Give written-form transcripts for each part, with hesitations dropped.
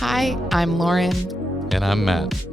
Hi, I'm Lauren. And I'm Matt.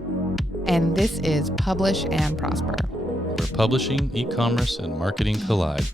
And this is Publish and Prosper, where publishing, e-commerce, and marketing collide.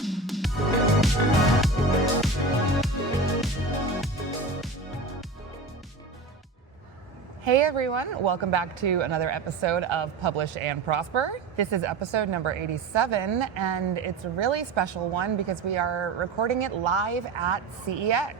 Hey everyone, welcome back to another episode of Publish and Prosper. This is episode number 87, and it's a really special one because we are recording it live at CEX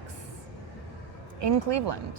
in Cleveland.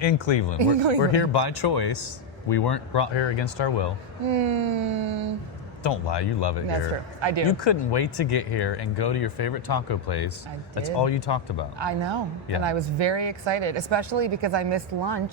In Cleveland. We're here by choice. We weren't brought here against our will. Don't lie, you love it here. That's true, I do. You couldn't wait to get here and go to your favorite taco place. I did. That's all you talked about. I know, Yeah. And I was very excited, especially because I missed lunch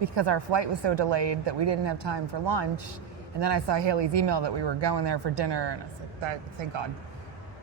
because our flight was so delayed that we didn't have time for lunch. And then I saw Haley's email that we were going there for dinner, and I was like, thank God.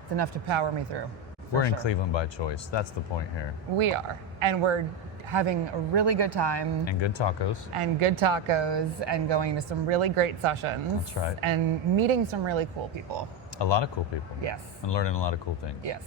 It's enough to power me through. We're in Cleveland by choice. That's the point here. We are. And we're having a really good time. And good tacos. And good tacos, and going to some really great sessions. That's right. And meeting some really cool people. A lot of cool people. Yes. And learning a lot of cool things. Yes.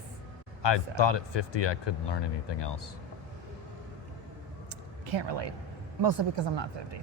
I thought at 50 I couldn't learn anything else. Can't relate. Mostly because I'm not 50.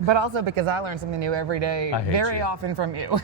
But also because I learn something new every day, very often from you.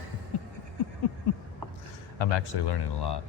I'm actually learning a lot.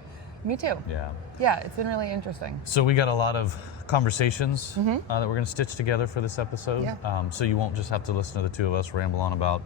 Me too. Yeah. Yeah, it's been really interesting. So we got a lot of conversations that we're going to stitch together for this episode. Yeah. So you won't just have to listen to the two of us ramble on about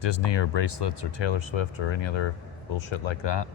Disney or bracelets or Taylor Swift or any other bullshit like that.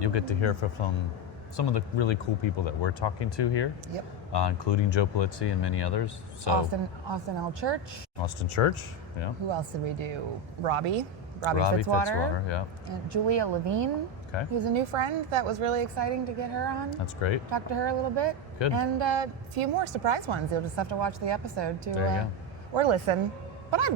You'll get to hear from some of the really cool people that we're talking to here. Yep. Including Joe Pulizzi and many others. So Austin L. Church. Austin Church, yeah. Who else did we do? Robbie Fitzwater, Fitzwater, yeah. And Julia Levine, Okay. who's a new friend. That was really exciting to get her on. That's great. Talk to her a little bit. Good. And a few more surprise ones. You'll just have to watch the episode to, There you go. or listen. But I'd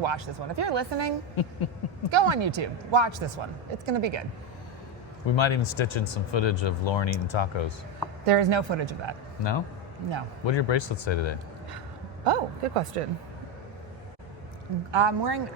watch this one. If you're listening, go on YouTube. Watch this one. It's going to be good. We might even stitch in some footage of Lauren eating tacos. There is no footage of that. No? No. What do your bracelets say today? Oh, good question. I'm wearing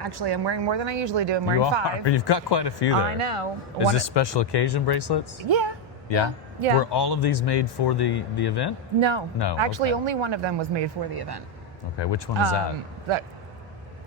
more than I usually do. I'm wearing 5. You've got quite a few there. I know. Is this special occasion bracelets? Yeah. Yeah? Yeah. Were all of these made for the event? No. No, Actually, okay. only one of them was made for the event. Okay, which one is that? That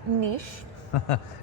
niche.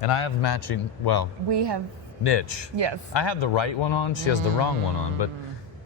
And I have matching, well, We have, niche. yes. I have the right one on, she has the wrong one on, but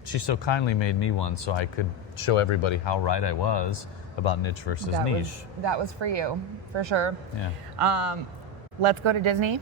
she so kindly made me one so I could show everybody how right I was about niche versus niche. That was for you, for sure. Yeah. Let's go to Disney,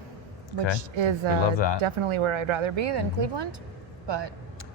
which Okay. is We love that. definitely where I'd rather be than Cleveland. But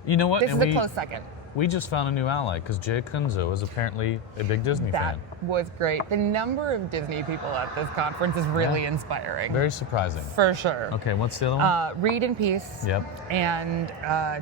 You know what? this And is a close second. We just found a new ally because Jay Kunzo is apparently a big Disney That fan. was great. The number of Disney people at this conference is really inspiring. Very surprising. For sure. Okay, what's the other one? Read in Peace. Yep. And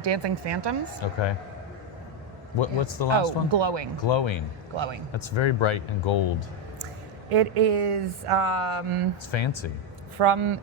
Dancing Phantoms. Okay. What's the last one? Glowing. Glowing. Glowing. That's very bright and gold. It is It's fancy. from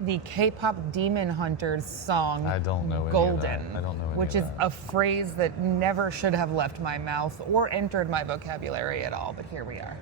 the K-pop Demon Hunters song I don't know any of Golden, that. I don't know any which of is that. a phrase that never should have left my mouth or entered my vocabulary at all, but here we are.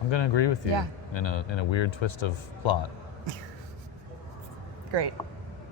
I'm going to agree with you Yeah. in a weird twist of plot. Great.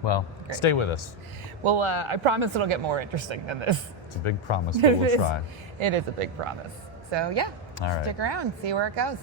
Well, Great. stay with us. Well, I promise it'll get more interesting than this. It's a big promise, but we'll try. It is a big promise. So yeah, All right. stick around, see where it goes.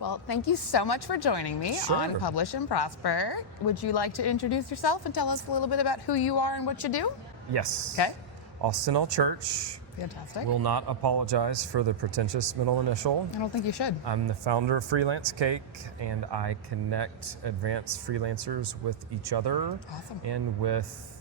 Well, thank you so much for joining me on Publish and Prosper. Would you like to introduce yourself and tell us a little bit about who you are and what you do? Yes. Okay. Austin L. Church. Fantastic. Will not apologize for the pretentious middle initial. I don't think you should. I'm the founder of Freelance Cake, and I connect advanced freelancers with each other Awesome. and with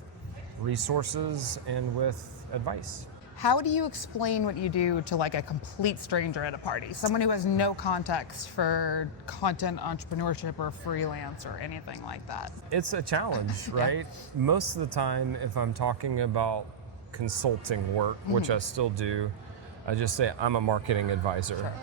resources and with advice. How do you explain what you do to like a complete stranger at a party? Someone who has no context for content entrepreneurship or freelance or anything like that. It's a challenge, right? Most of the time, if I'm talking about consulting work, which I still do, I just say I'm a marketing advisor. Sure.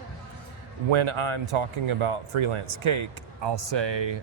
When I'm talking about Freelance Cake, I'll say,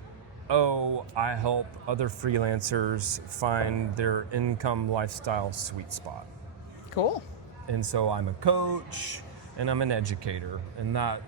oh, I help other freelancers find their income lifestyle sweet spot. Cool. And so I'm a coach and I'm an educator, and that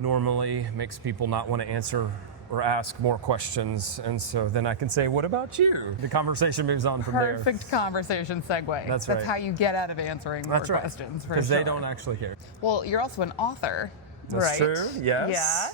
normally makes people not want to answer or ask more questions. And so then I can say, what about you? The conversation moves on from there. Perfect conversation segue. That's That's right. how you get out of answering more That's right. questions. Because they don't actually care. Well, you're also an author, That's right? true, yes. Yeah.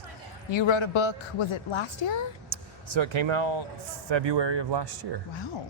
You wrote a book, was it last year? So it came out February of last year. Wow.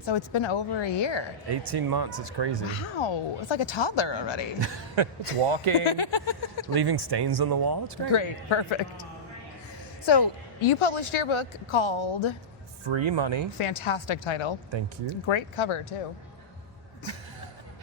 So it's been over a year. 18 months, it's crazy. Wow. It's like a toddler already. It's walking, leaving stains on the wall, it's great. Great. Perfect. So you published your book called, Free Money, fantastic title, thank you. great cover too,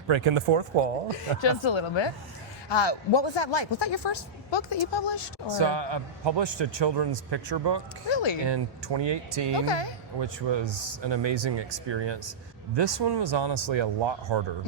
Breaking the fourth wall. just a little bit. What was that like? Was that your first book that you published? Or? So I published a children's picture book Really? in 2018, Okay. which was an amazing experience. This one was honestly a lot harder.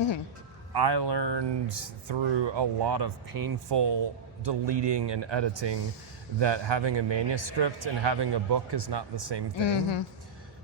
I learned through a lot of painful deleting and editing that having a manuscript and having a book is not the same thing.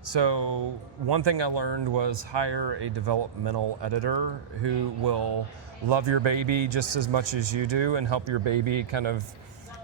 So one thing I learned was hire a developmental editor who will love your baby just as much as you do and help your baby kind of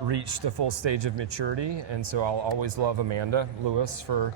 reach the full stage of maturity. And so I'll always love Amanda Lewis for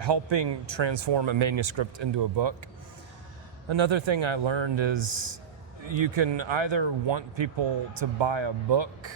helping transform a manuscript into a book. Another thing I learned is you can either want people to buy a book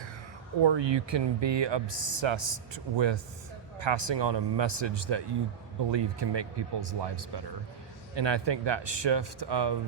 or you can be obsessed with passing on a message that you believe can make people's lives better. And I think that shift of,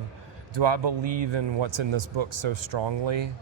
do I believe in what's in this book so strongly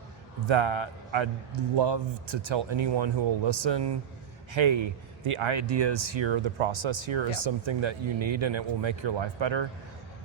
that I'd love to tell anyone who will listen, hey, the ideas here, the process here is something that you need and it will make your life better.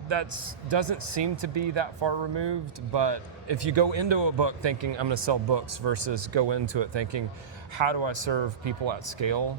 That doesn't seem to be that far removed, but if you go into a book thinking I'm going to sell books versus go into it thinking, how do I serve people at scale?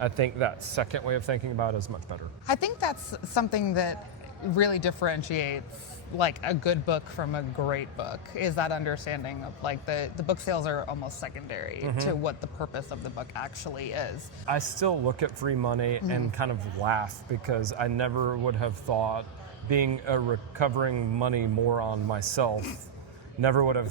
I think that second way of thinking about it is much better. I think that's something that really differentiates like a good book from a great book, is that understanding of like the book sales are almost secondary to what the purpose of the book actually is. I still look at Free Money and kind of laugh because I never would have thought, being a recovering money moron myself, never would have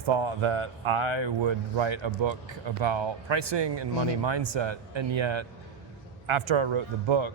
thought that I would write a book about pricing and money mindset. And yet, after I wrote the book,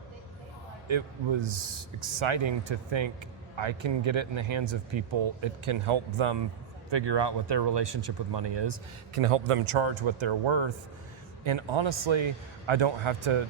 it was exciting to think I can get it in the hands of people. It can help them figure out what their relationship with money is, can help them charge what they're worth. And honestly, I don't have to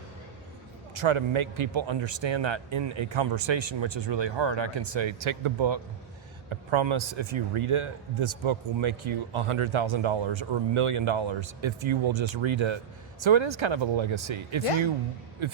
try to make people understand that in a conversation, which is really hard. I can say, take the book. I promise if you read it, this book will make you $100,000 or $1 million if you will just read it. So it is kind of a legacy. If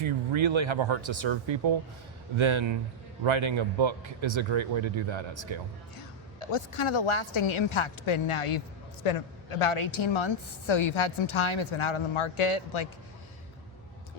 you really have a heart to serve people, then writing a book is a great way to do that at scale. What's kind of the lasting impact been now? It's been about 18 months, so you've had some time, it's been out on the market. Like,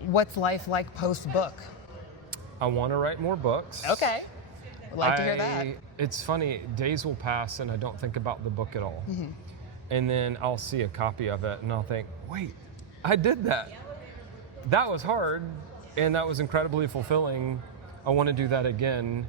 what's life like post-book? I want to write more books. Okay. I'd like to hear that. It's funny, days will pass and I don't think about the book at all. And then I'll see a copy of it and I'll think, wait, I did that. That was hard and that was incredibly fulfilling. I want to do that again.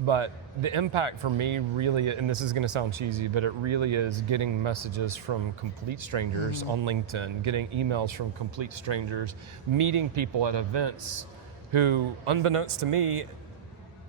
But the impact for me really, and this is going to sound cheesy, but it really is getting messages from complete strangers on LinkedIn, getting emails from complete strangers, meeting people at events who, unbeknownst to me,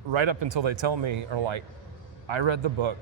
right up until they tell me, are like, I read the book,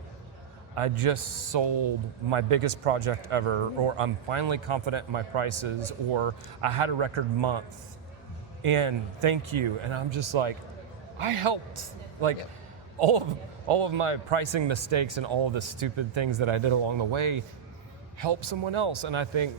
I just sold my biggest project ever, or I'm finally confident in my prices, or I had a record month, and thank you. And I'm just like, I helped, like, all of my pricing mistakes and all of the stupid things that I did along the way help someone else. And I think,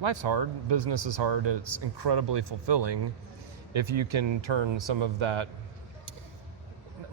life's hard, business is hard, it's incredibly fulfilling if you can turn some of that,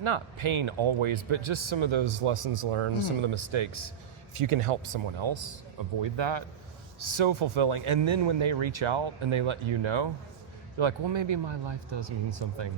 not pain always, but just some of those lessons learned, some of the mistakes, if you can help someone else avoid that, so fulfilling. And then when they reach out and they let you know, you're like, well, maybe my life does mean something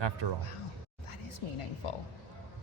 after all. Wow, that is meaningful.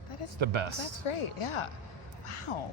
That is the best. That's great, yeah. Wow.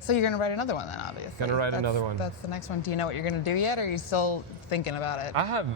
So you're going to write another one then, obviously. Gonna write another one. That's the next one. Do you know what you're going to do yet, or are you still thinking about it? I have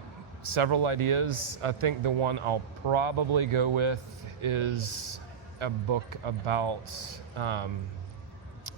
several ideas. I think the one I'll probably go with is a book about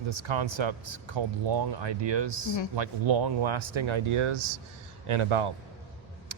this concept called long ideas, like long-lasting ideas, and about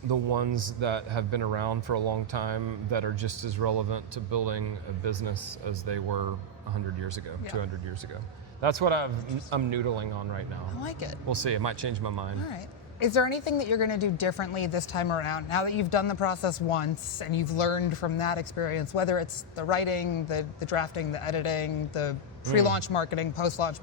the ones that have been around for a long time that are just as relevant to building a business as they were 100 years ago, 200 years ago. That's what I'm noodling on right now. I like it. We'll see. It might change my mind. All right. Is there anything that you're going to do differently this time around, now that you've done the process once and you've learned from that experience, whether it's the writing, the drafting, the editing, the pre-launch marketing, post-launch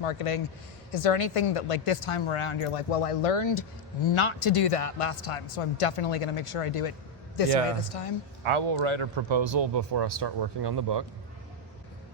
marketing? Is there anything that, like, this time around you're like, well, I learned not to do that last time, so I'm definitely going to make sure I do it this way this time? I will write a proposal before I start working on the book.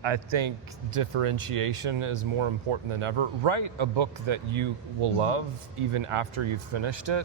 I think differentiation is more important than ever. Write a book that you will love even after you've finished it,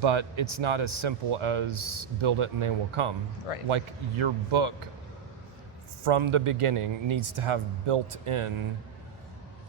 but it's not as simple as build it and they will come. Right. Like, your book from the beginning needs to have built in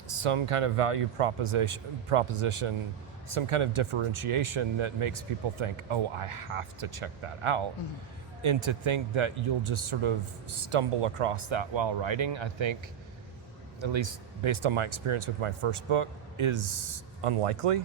some kind of value proposition, some kind of differentiation that makes people think, oh, I have to check that out. And to think that you'll just sort of stumble across that while writing, I think, at least based on my experience with my first book, is unlikely.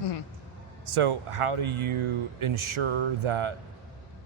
So how do you ensure that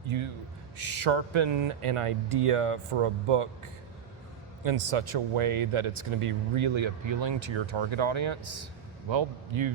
you sharpen an idea for a book in such a way that it's going to be really appealing to your target audience? Well, you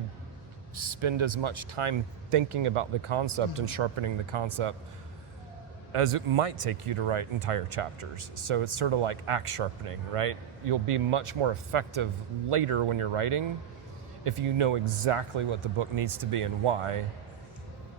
spend as much time thinking about the concept and sharpening the concept as it might take you to write entire chapters. So it's sort of like axe sharpening, right? You'll be much more effective later when you're writing if you know exactly what the book needs to be and why.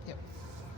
Yep.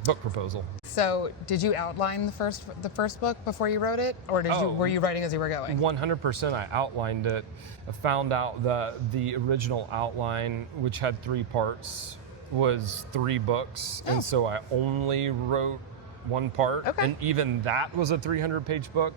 Book proposal. So did you outline the first book before you wrote it, or were you writing as you were going? 100% I outlined it. I found out that the original outline, which had 3 parts, was 3 books, and so I only wrote 1 part, and even that was a 300-page book.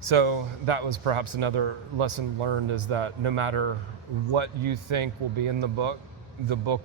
So that was perhaps another lesson learned, is that no matter what you think will be in the book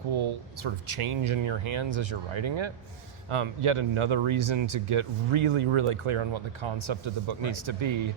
will sort of change in your hands as you're writing it. Yet another reason to get really, really clear on what the concept of the book needs to be.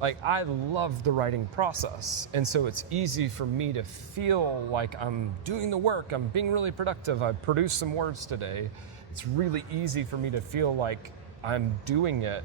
Like, I love the writing process, and so it's easy for me to feel like I'm doing the work, I'm being really productive, I produced some words today. It's really easy for me to feel like I'm doing it,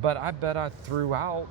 but I bet I threw out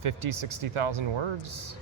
50, 60,000 words.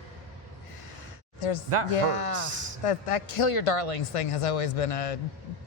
That hurts. That kill your darlings thing has always been a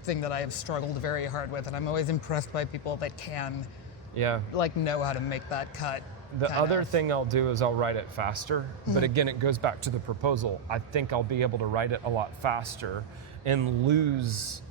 thing that I have struggled very hard with, and I'm always impressed by people that can know how to make that cut. The other thing I'll do is I'll write it faster, but again, it goes back to the proposal. I think I'll be able to write it a lot faster and lose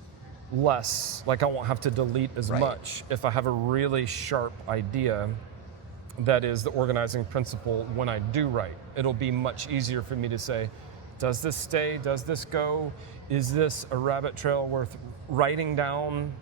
less, like I won't have to delete as much if I have a really sharp idea that is the organizing principle when I do write. It'll be much easier for me to say, does this stay? Does this go? Is this a rabbit trail worth writing down?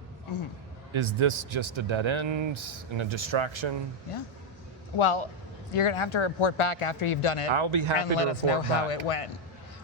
Is this just a dead end and a distraction? Yeah. Well, you're going to have to report back after you've done it. I'll be happy to let us know how it went.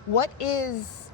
What is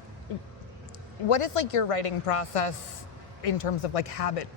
like your writing process in terms of like habit,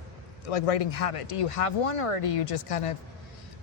like writing habit? Do you have one, or do you just kind of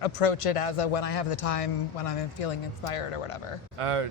approach it as a when I have the time, when I'm feeling inspired or whatever? I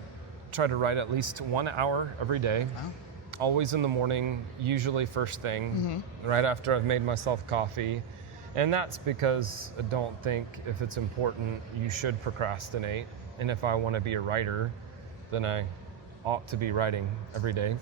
try to write at least 1 hour every day. Wow. Always in the morning, usually first thing, right after I've made myself coffee. And that's because I don't think if it's important, you should procrastinate. And if I want to be a writer, then I ought to be writing every day.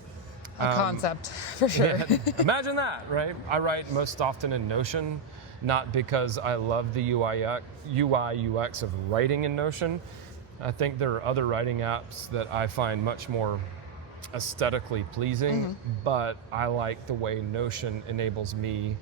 A concept, for sure. Yeah, imagine that, right? I write most often in Notion, not because I love the UI UX of writing in Notion. I think there are other writing apps that I find much more aesthetically pleasing, but I like the way Notion enables me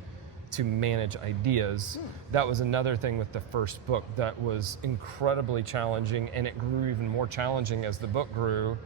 to manage ideas. That was another thing with the first book that was incredibly challenging, and it grew even more challenging as the book grew.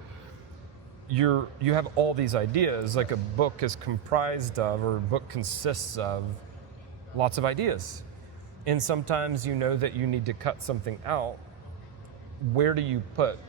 You have all these ideas, like a book is comprised of, or a book consists of, lots of ideas. And sometimes you know that you need to cut something out. Where do you put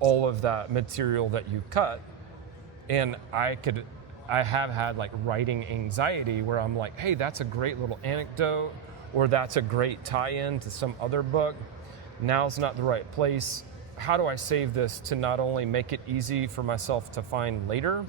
all of that material that you cut? And I have had like writing anxiety where I'm like, hey, that's a great little anecdote, or that's a great tie-in to some other book. Now's not the right place. How do I save this to not only make it easy for myself to find later,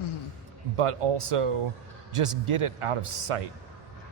but also just get it out of sight?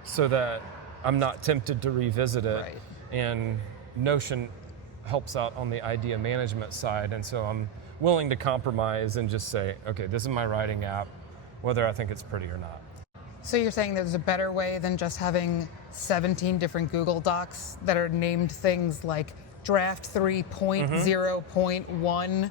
so that I'm not tempted to revisit it. Right. And Notion helps out on the idea management side, and so I'm willing to compromise and just say, okay, this is my writing app, whether I think it's pretty or not. So you're saying there's a better way than just having 17 different Google Docs that are named things like draft 3.0.1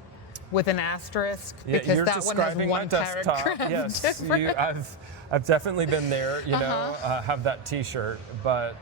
with an asterisk, because you're that one has describing one my desktop. paragraph Yes, difference. I've definitely been there, have that t-shirt, but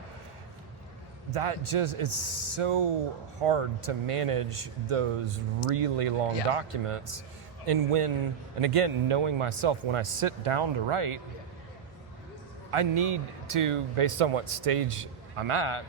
that just, it's so hard to manage those really long documents. And again, knowing myself, when I sit down to write, I need to, based on what stage I'm at,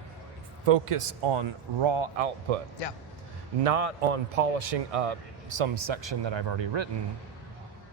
focus on raw output. Yeah. Not on polishing up some section that I've already written.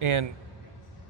And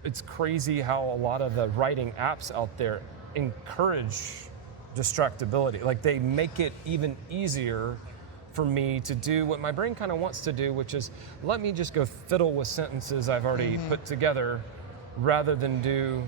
it's crazy how a lot of the writing apps out there encourage distractibility. Like, they make it even easier for me to do what my brain kind of wants to do, which is let me just go fiddle with sentences I've already put together rather than do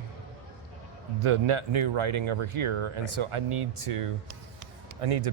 the net new writing over here. And so I need to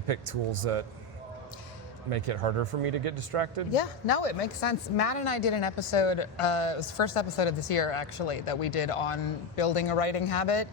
pick tools that make it harder for me to get distracted. Yeah, no, it makes sense. Matt and I did an episode, it was the first episode of this year actually, that we did on building a writing habit.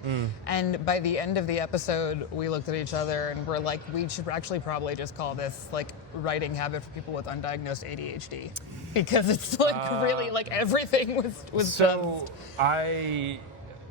And by the end of the episode, we looked at each other and we're like, we should actually probably just call this like writing habit for people with undiagnosed ADHD. Because it's like really like everything was So I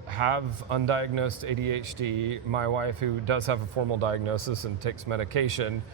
have undiagnosed ADHD. My wife, who does have a formal diagnosis and takes medication,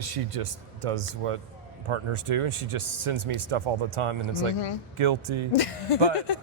she just does what partners do, and she just sends me stuff all the time, and it's like, guilty. But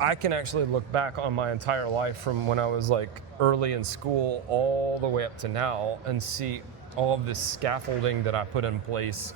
I can actually look back on my entire life from when I was like early in school all the way up to now and see all of this scaffolding that I put in place,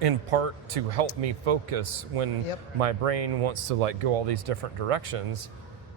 in part to help me focus when my brain wants to like go all these different directions.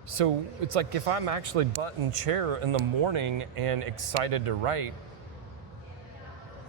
So it's like, if I'm actually butt in chair in the morning and excited to write,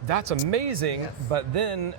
that's amazing. But then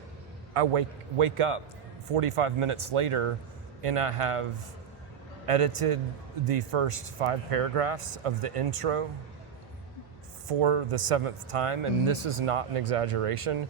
I wake up 45 minutes later and I have edited the first 5 paragraphs of the intro for the 7th time, and this is not an exaggeration.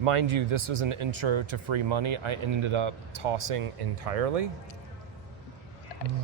Mind you, this was an intro to Free Money I ended up tossing entirely.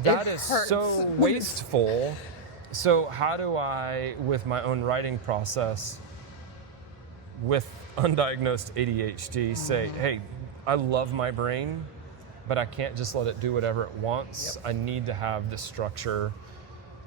That is so wasteful. So how do I, with my own writing process, with undiagnosed ADHD, say, hey, I love my brain, but I can't just let it do whatever it wants. I need to have the structure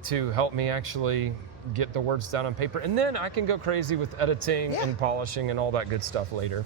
to help me actually get the words down on paper. And then I can go crazy with editing and polishing and all that good stuff later.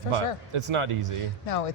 For sure. It's not easy. No,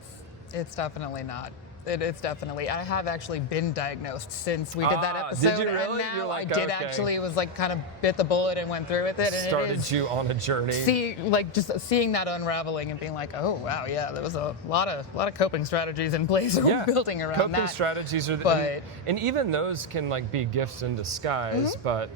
it's definitely not. It's definitely. I have actually been diagnosed since we did that episode. Did you really? And now You're like, I did actually was like kind of bit the bullet and went through with it. And started you on a journey. Just seeing that unraveling and being like, oh wow, yeah, there was a lot of coping strategies in place building around coping that. Strategies are, and even those can like be gifts in disguise. But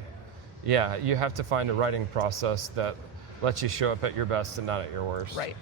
yeah, you have to find a writing process that lets you show up at your best and not at your worst. Right.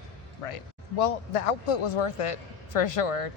Well, the output was worth it for sure.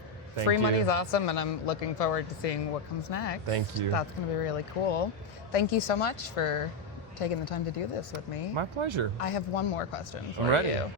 Free Money is awesome, and I'm looking forward to seeing what comes next. Thank you. That's going to be really cool. Thank you so much for taking the time to do this with me. My pleasure. I have one more question for I'm ready. you.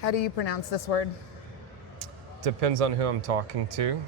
How do you pronounce this word? Depends on who I'm talking to.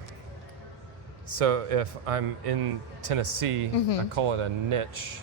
So if I'm in Tennessee, I call it a niche.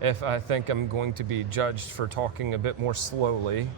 If I think I'm going to be judged for talking a bit more slowly,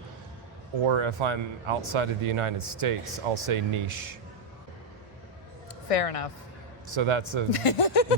or if I'm outside of the United States, I'll say niche. Fair enough. So that's a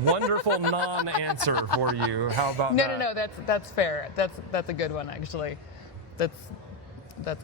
wonderful non-answer for you. How about that? No, that's fair. That's a good one, actually. That's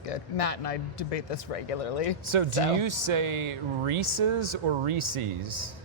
good. Matt and I debate this regularly. So do you say Reese's or Reese's?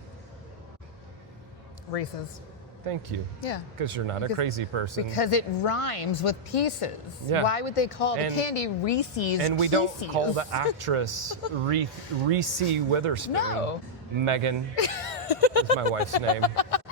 Reese's. Thank you. Yeah. Because you're not a crazy person. Because it rhymes with pieces. Yeah. Why would they call the candy Reese's And we Pieces? don't call the actress Reese Witherspoon. No. Megan is my wife's name.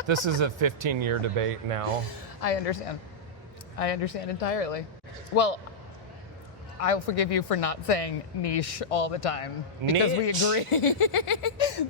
This is a 15-year debate now. I understand entirely. Well, I'll forgive you for not saying niche all the time because we agree.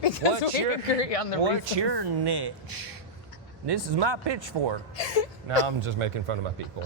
Because we agree on the Reese's. What's your niche? This is my pitchfork. No, I'm just making fun of my people.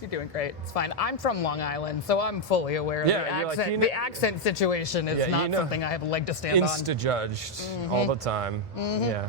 You're doing great. It's fine. I'm from Long Island, so I'm fully aware of the accent. The accent situation is not something I have a leg to stand on. Insta-judged all the time. Yeah.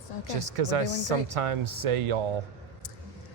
It's okay. Just because We're I doing great. sometimes say y'all.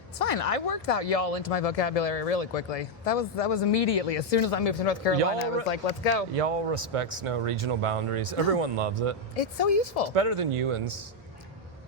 It's fine. I worked that y'all into my vocabulary really quickly. That was immediately. As soon as I moved to North Carolina, I was like, let's go. Y'all respects no regional boundaries. Everyone loves it. It's so useful. It's better than you'ns.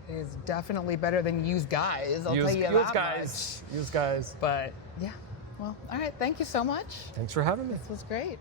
It is definitely better than use guys. I'll tell you that much. Use guys. But yeah. Well, all right. Thank you so much. Thanks for having me. This was great.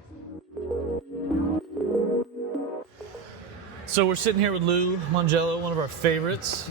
So we're sitting here with Lou Mongello, one of our favorites.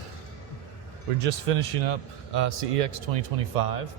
We're just finishing up CEX 2025.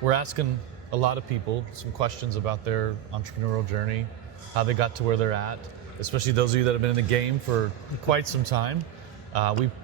We're asking a lot of people some questions about their entrepreneurial journey, how they got to where they're at, especially those of you that have been in the game for quite some time.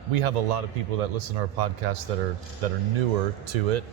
We have a lot of people that listen to our podcast that are newer to it,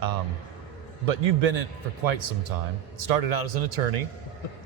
but you've been in it for quite some time. Started out as an attorney,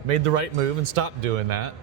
made the right move and stopped doing that.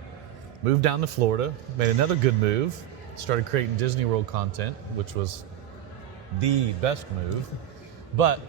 Moved down to Florida, made another good move, started creating Disney World content, which was the best move. But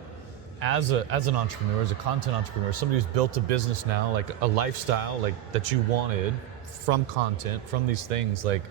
as an entrepreneur, as a content entrepreneur, somebody who's built a business now, like a lifestyle like that you wanted from content, from these things, like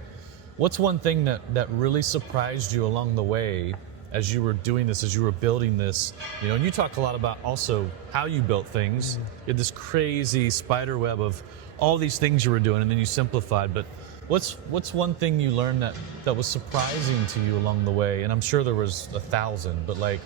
what's one thing that really surprised you along the way as you were doing this, as you were building this? You know, and you talk a lot about also how you built things. You had this crazy spider web of all these things you were doing, and then you simplified. But what's one thing you learned that was surprising to you along the way? And I'm sure there was 1,000, but like,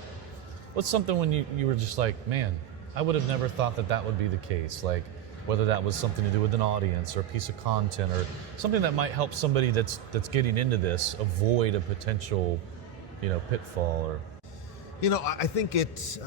what's something when you were just like, man, I would have never thought that would be the case? Like, whether that was something to do with an audience or a piece of content or something that might help somebody that's getting into this avoid a potential, pitfall or. I think it's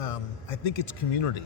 community.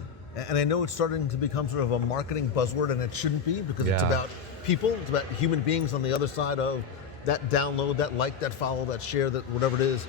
And I know it's starting to become sort of a marketing buzzword, and it shouldn't be, because it's about people, it's about human beings on the other side of that download, that like, that follow, that share, that whatever it is.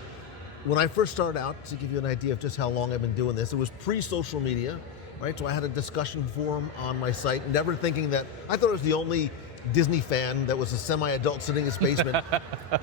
When I first started out, to give you an idea of just how long I've been doing this, it was pre-social media, right? So I had a discussion forum on my site, never thinking that, I thought I was the only Disney fan that was a semi-adult sitting in his basement.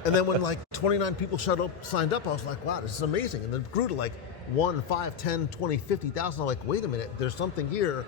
And then when like 29 people signed up, I was like, wow, this is amazing. And then it grew to like 1, 5, 10, 20, 50,000. I'm like, wait a minute, there's something here.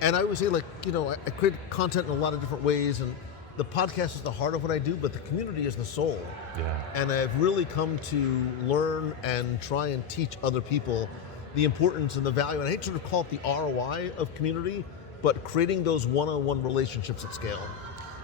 And I always say, like, I create content in a lot of different ways, and the podcast is the heart of what I do, but the community is the soul. Yeah. And I've really come to learn and try and teach other people the importance and the value, and I hate to sort of call it the ROI of community, but creating those one-on-one relationships at scale.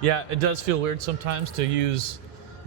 Yeah, it does feel weird sometimes to use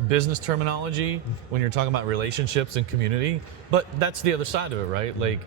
business terminology when you're talking about relationships and community, but that's the other side of it, right? Like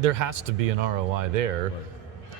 there has to be an ROI there.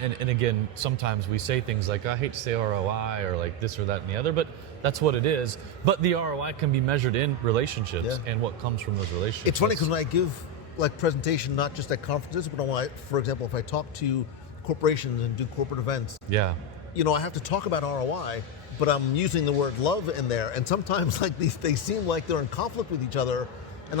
Right. And again, sometimes we say things like, I hate to say ROI or like this or that and the other, but that's what it is. But the ROI can be measured in relationships and what comes from those relationships. It's funny because when I give like presentation, not just at conferences, but for example, if I talk to corporations and do corporate events, I have to talk about ROI, but I'm using the word love in there, and sometimes like they seem like they're in conflict with each other, and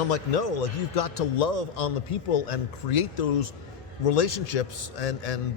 I'm like, no, like you've got to love on the people and create those relationships, and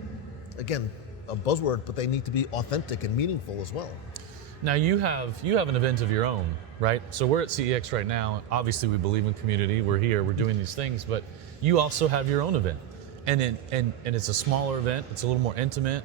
again, a buzzword, but they need to be authentic and meaningful as well. Now you have an event of your own, right? So we're at CEX right now. Obviously, we believe in community. We're here. We're doing these things, but you also have your own event, and it's a smaller event. It's a little more intimate.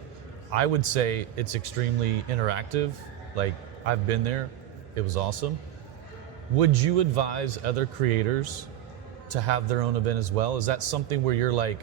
I would say it's extremely interactive. Like, I've been there. It was awesome. Would you advise other creators to have their own event as well? Is that something where you're like,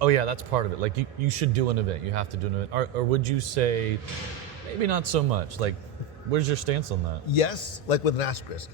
oh yeah, that's part of it. Like you should do an event. You have to do an event. Or would you say maybe not so much? Like, where's your stance on that? Yes, like with an asterisk.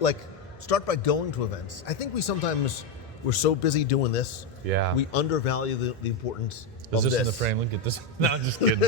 Like, start by going to events. I think we're so busy doing this. Yeah. We undervalue the importance Is of this this. in the frame? Look at this. No, I'm just kidding.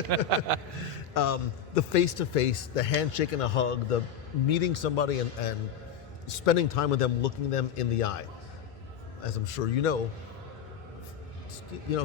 The face-to-face, the handshake and a hug, the meeting somebody and spending time with them, looking them in the eye. As I'm sure you know,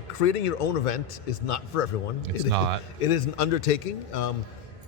creating your own event is not for everyone. It's not. It is an undertaking.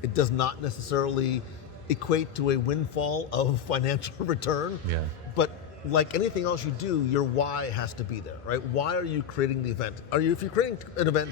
It does not necessarily equate to a windfall of financial return. Yeah. But like anything else you do, your why has to be there, right? Why are you creating the event? If you're creating an event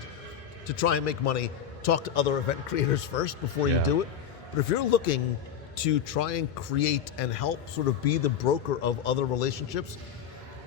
to try and make money, talk to other event creators first before you do it. But if you're looking to try and create and help sort of be the broker of other relationships.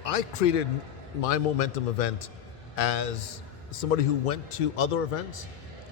I created my Momentum event as somebody who went to other events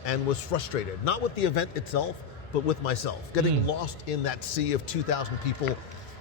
and was frustrated, not with the event itself, but with myself, getting lost in that sea of 2,000 people,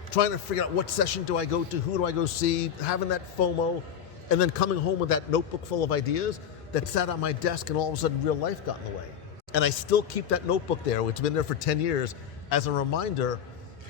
trying to figure out what session do I go to, who do I go see, having that FOMO, and then coming home with that notebook full of ideas that sat on my desk, and all of a sudden real life got in the way. And I still keep that notebook there, which has been there for 10 years, as a reminder,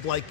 like,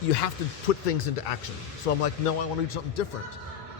you have to put things into action. So I'm like, no, I want to do something different.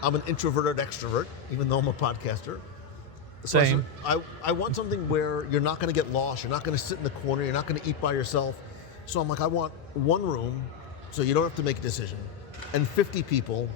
I'm an introverted extrovert, even though I'm a podcaster. So Same. I want something where you're not going to get lost, you're not going to sit in the corner, you're not going to eat by yourself. So I'm like, I want one room, so you don't have to make a decision, and 50 people,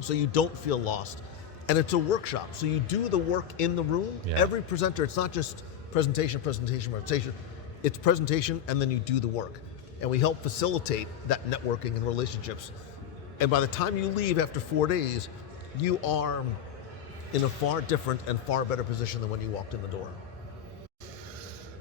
so you don't feel lost. And it's a workshop, so you do the work in the room. Yeah. Every presenter, it's not just presentation, it's presentation, and then you do the work. And we help facilitate that networking and relationships. And by the time you leave after 4 days, you are in a far different and far better position than when you walked in the door.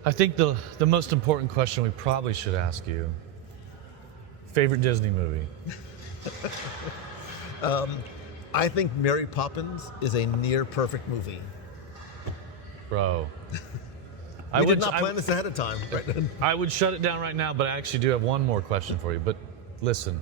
I think the most important question we probably should ask you, favorite Disney movie? I think Mary Poppins is a near perfect movie. Bro. We did not plan this ahead of time. Right? I would shut it down right now, but I actually do have one more question for you. But listen,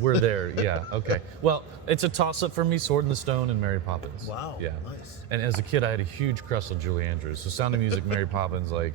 we're there. Yeah, okay. Well, it's a toss-up for me, Sword in the Stone and Mary Poppins. Wow, yeah. nice. And as a kid, I had a huge crush on Julie Andrews. So Sound of Music, Mary Poppins, like,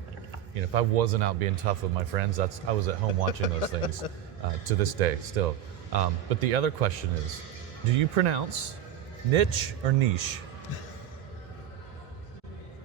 you know, if I wasn't out being tough with my friends, I was at home watching those things to this day still. But the other question is, do you pronounce niche or niche?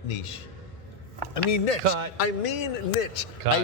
Niche. I mean niche. Cut. I mean niche. Cut.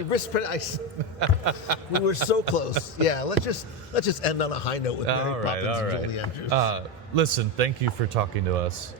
We were so close. Yeah, let's just end on a high note with Mary Poppins and Julie Andrews. Listen, thank you for talking to us.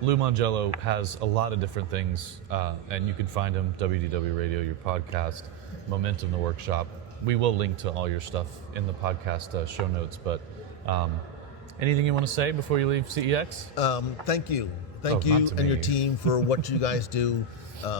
Lou Mongello has a lot of different things, and you can find him, WDW Radio, your podcast, Momentum, the workshop. We will link to all your stuff in the podcast show notes, but anything you want to say before you leave CEX? Thank you. Thank you not to and your me. team for what you guys do.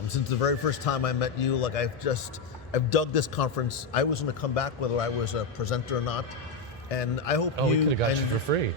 Since the very first time I met you, like I've dug this conference. I was going to come back whether I was a presenter or not, and I hope We could have got you for free.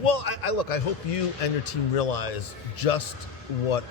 Well, I hope you and your team realize just what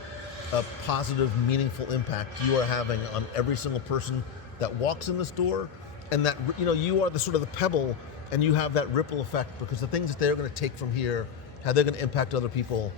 a positive, meaningful impact you are having on every single person that walks in this door, and that you are the sort of the pebble, and you have that ripple effect, because the things that they're going to take from here, how they're going to impact other people,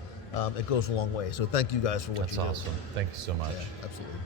it goes a long way. So thank you guys for what That's you do. awesome. Thank you so much. Yeah, absolutely.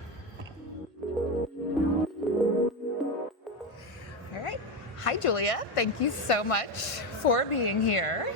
All right. Hi, Julia. Thank you so much for being here.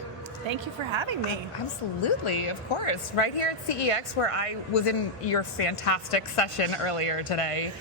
Thank you for having me. Absolutely, of course. Right here at CEX, where I was in your fantastic session earlier today.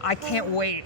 I can't wait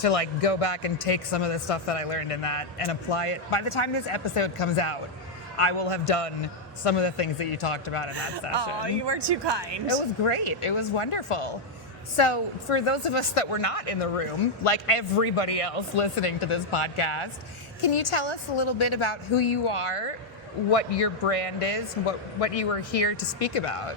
to go back and take some of the stuff that I learned in that and apply it. By the time this episode comes out, I will have done some of the things that you talked about in that session. Oh, you were too kind. It was great. It was wonderful. So for those of us that were not in the room, like everybody else listening to this podcast, can you tell us a little bit about who you are, what your brand is, what you were here to speak about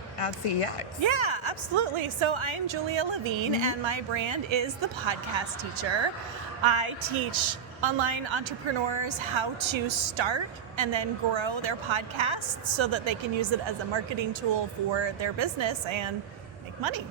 at CEX? Yeah, absolutely. So I'm Julia Levine, and my brand is The Podcast Teacher. I teach online entrepreneurs how to start and then grow their podcasts so that they can use it as a marketing tool for their business and make money.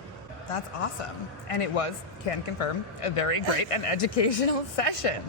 That's awesome. And it was, can confirm, a very great and educational session.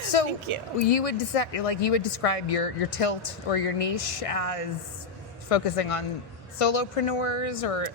So Thank you. You would describe your tilt or your niche as focusing on solopreneurs, or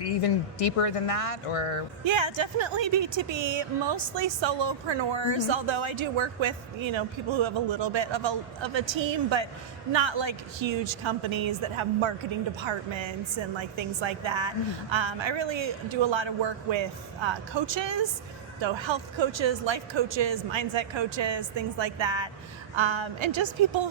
even deeper than that, or? Yeah, definitely B2B, mostly solopreneurs, although I do work with, people who have a little bit of a team, but not like huge companies that have marketing departments and things like that. I really do a lot of work with coaches, so health coaches, life coaches, mindset coaches, things like that. And just people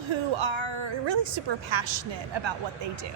who are really super passionate about what they do.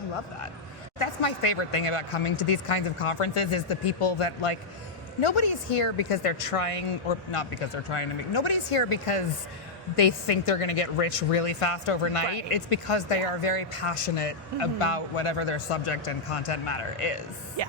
I love that. That's my favorite thing about coming to these kinds of conferences, is the people that nobody's here because they're trying, or not because they're trying to make, nobody's here because they think they're going to get rich really fast overnight. Right. It's because they are very passionate about whatever their subject and content matter is. Yeah.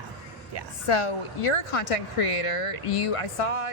Yeah. So you're a content creator. I saw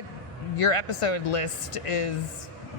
your episode list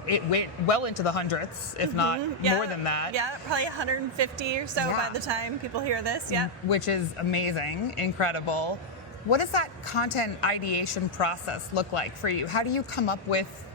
it went well into the hundreds, if not more than that. Yeah, probably 150 or so by the time people hear this. Yeah. Which is amazing, incredible. What does that content ideation process look like for you? How do you come up with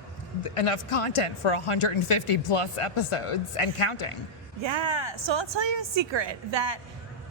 enough content for 150 plus episodes and counting? Yeah, so I'll tell you a secret that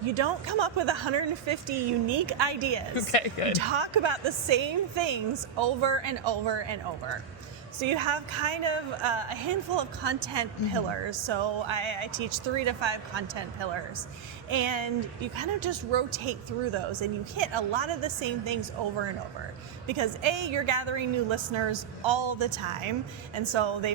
you don't come up with 150 unique ideas. Okay, good. You talk about the same things over and over and over. So you have kind of a handful of content pillars. So I teach 3 to 5 content pillars. And you kind of just rotate through those and you hit a lot of the same things over and over. Because A, you're gathering new listeners all the time, and so they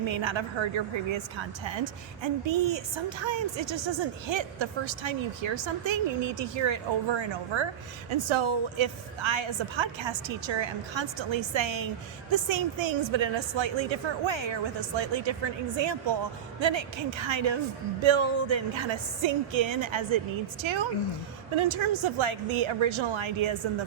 may not have heard your previous content. And B, sometimes it just doesn't hit the first time you hear something. You need to hear it over and over. And so if I, as a podcast teacher, am constantly saying the same things but in a slightly different way or with a slightly different example, then it can kind of build and kind of sink in as it needs to. But in terms of like the original ideas in the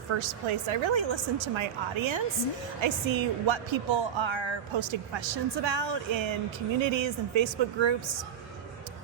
first place, I really listen to my audience. I see what people are posting questions about in communities and Facebook groups.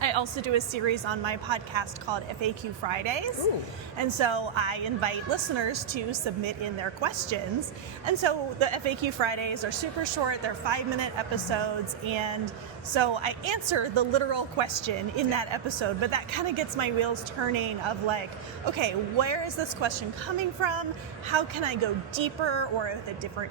I also do a series on my podcast called FAQ Fridays. Ooh. And so I invite listeners to submit in their questions. And so the FAQ Fridays are super short, they're 5-minute episodes. And so I answer the literal question in that episode, but that kind of gets my wheels turning of like, okay, where is this question coming from? How can I go deeper or with a different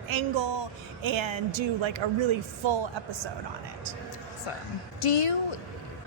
angle and do like a really full episode on it? So, do you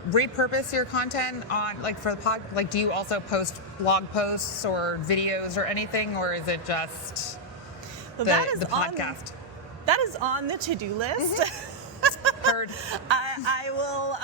repurpose your content on for the pod? Like, do you also post blog posts or videos or anything, or is it just the podcast? That is on the to-do list. Heard. I will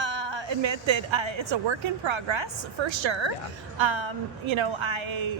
admit that it's a work in progress for sure. Yeah. I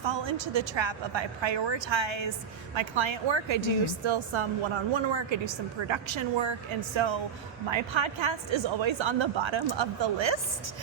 fall into the trap of I prioritize my client work. I do still some one-on-one work. I do some production work, and so my podcast is always on the bottom of the list.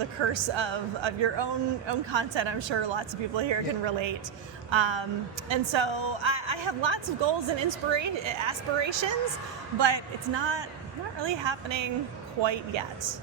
The curse of your own content. I'm sure lots of people here can relate. And so I have lots of goals and aspirations, but it's not really happening quite yet.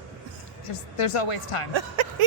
There's always time. Yes.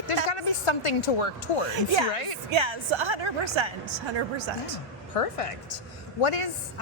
There's got to be something to work towards, yes, right? Yes, 100%. Perfect. What is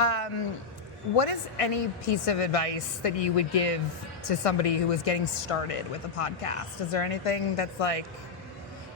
any piece of advice that you would give to somebody who is getting started with a podcast? Is there anything that's like,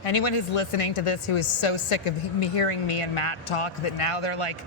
anyone who's listening to this who is so sick of hearing me and Matt talk that now they're like,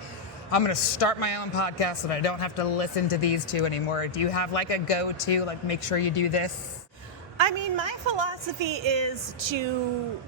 I'm going to start my own podcast so that I don't have to listen to these two anymore? Do you have like a go-to, like make sure you do this? I mean, my philosophy is to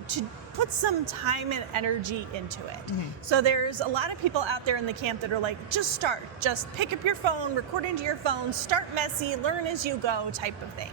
put some time and energy into it. So there's a lot of people out there in the camp that are like, just start, just pick up your phone, record into your phone, start messy, learn as you go type of thing.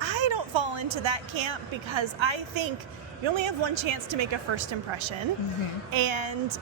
I don't fall into that camp because I think you only have one chance to make a first impression. And,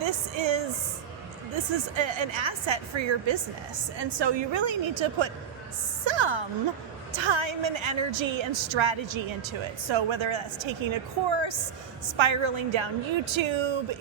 this is an asset for your business. And so you really need to put some time and energy and strategy into it. So whether that's taking a course, spiraling down YouTube,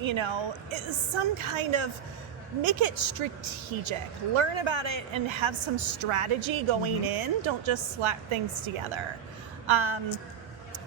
some kind of, make it strategic. Learn about it and have some strategy going in. Don't just slap things together.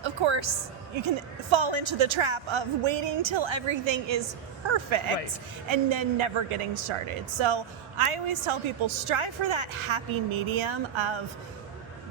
Of course, you can fall into the trap of waiting till everything is perfect and then never getting started. So I always tell people, strive for that happy medium of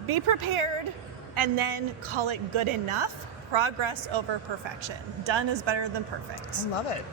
be prepared and then call it good enough. Progress over perfection. Done is better than perfect. I love it.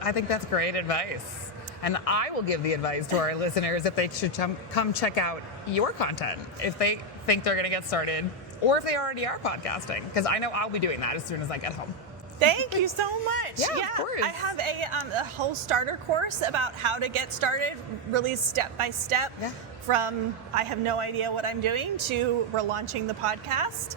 I think that's great advice. And I will give the advice to our listeners that they should come check out your content if they think they're going to get started, or if they already are podcasting, because I know I'll be doing that as soon as I get home. Thank you so much. Yeah, of course. I have a whole starter course about how to get started, really step by step. Yeah. From I have no idea what I'm doing to we're launching the podcast.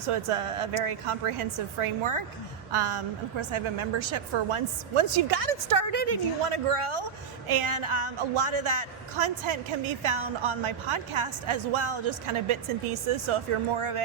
So it's a very comprehensive framework. And of course, I have a membership for once you've got it started and you want to grow. And a lot of that content can be found on my podcast as well, just kind of bits and pieces. So if you're more of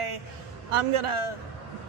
I'm going to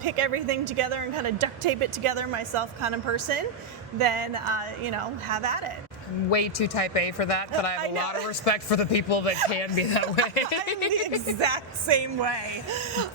pick everything together and kind of duct tape it together myself kind of person, then, have at it. Way too type A for that, but I have a lot of respect for the people that can be that way. I'm the exact same way.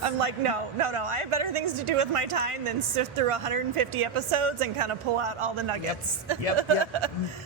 I'm like, no. I have better things to do with my time than sift through 150 episodes and kind of pull out all the nuggets. Yep.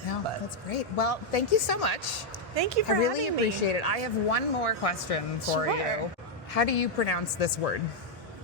No, that's great. Well, thank you so much. Thank you for I really having appreciate it. I have one more question for Sure. you. How do you pronounce this word?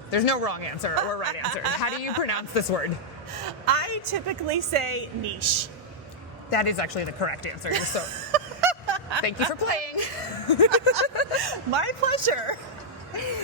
There's no wrong answer or right answer. How do you pronounce this word? I typically say niche. That is actually the correct answer. So, thank you for playing. My pleasure.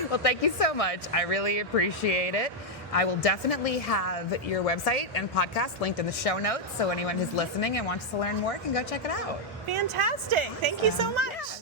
Well, thank you so much. I really appreciate it. I will definitely have your website and podcast linked in the show notes, so anyone who's listening and wants to learn more can go check it out. Fantastic. Thank you so much.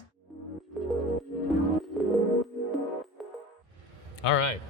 All right.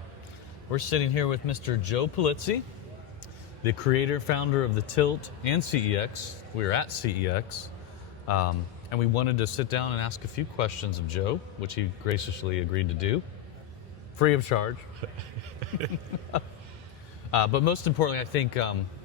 We're sitting here with Mr. Joe Pulizzi, the creator, founder of The Tilt and CEX. We were at CEX, and we wanted to sit down and ask a few questions of Joe, which he graciously agreed to do, free of charge. But most importantly, I think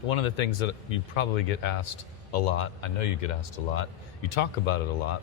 one of the things that you probably get asked a lot, I know you get asked a lot, you talk about it a lot,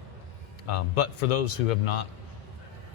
but for those who have not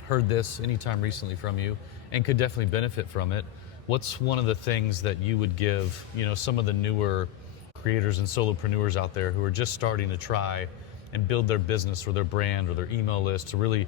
heard this anytime recently from you and could definitely benefit from it, what's one of the things that you would give, some of the newer creators and solopreneurs out there who are just starting to try and build their business or their brand or their email list to really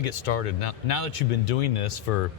get started? Now that you've been doing this for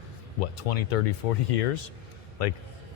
20, 30, 40 years, like,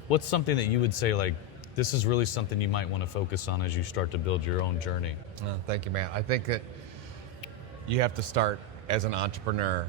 what's something that you would say, like, this is really something you might want to focus on as you start to build your own journey? Thank you, Matt. I think that you have to start as an entrepreneur,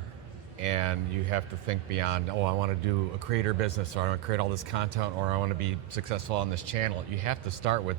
and you have to think beyond, I want to do a creator business, or I want to create all this content, or I want to be successful on this channel. You have to start with,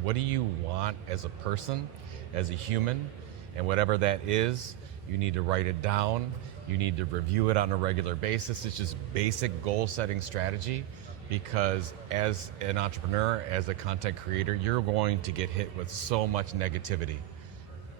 what do you want as a person, as a human? And whatever that is, you need to write it down. You need to review it on a regular basis. It's just basic goal setting strategy, because as an entrepreneur, as a content creator, you're going to get hit with so much negativity.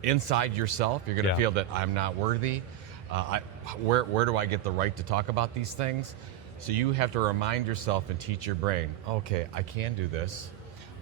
Inside yourself, you're going to feel that I'm not worthy. Where do I get the right to talk about these things? So you have to remind yourself and teach your brain, okay, I can do this.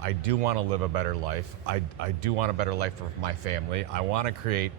I do want to live a better life. I do want a better life for my family. I want to create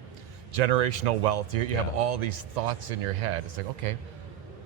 generational wealth. You have all these thoughts in your head. It's like, okay,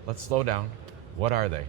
let's slow down. What are they?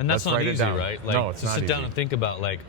And that's not easy, right? Like, no, it's not sit down easy. and think about, like,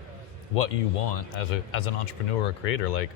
what you want as an entrepreneur or creator. Like,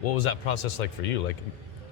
what was that process like for you? Like,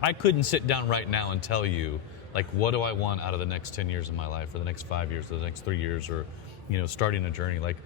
I couldn't sit down right now and tell you, like, what do I want out of the next 10 years of my life, or the next 5 years, or the next 3 years, or, starting a journey. Like,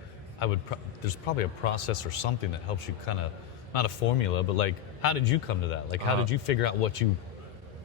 there's probably a process or something that helps you kind of, not a formula, but, like, how did you come to that? Like, how did you figure out what you...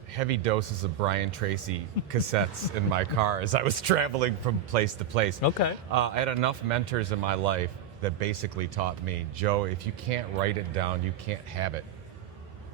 Heavy doses of Brian Tracy cassettes in my car as I was traveling from place to place. Okay. I had enough mentors in my life that basically taught me, Joe, if you can't write it down, you can't have it.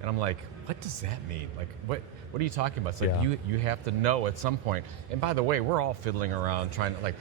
And I'm like, what does that mean? Like, what are you talking about? It's like, you have to know at some point. And by the way, we're all fiddling around trying to, like,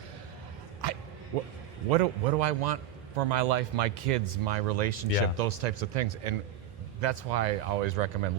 what do I want for my life, my kids, my relationship, those types of things. And that's why I always recommend,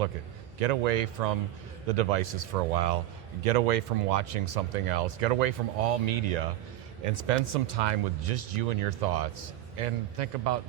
get away from the devices for a while, get away from watching something else, get away from all media, and spend some time with just you and your thoughts, and think about,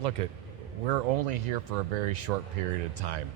we're only here for a very short period of time.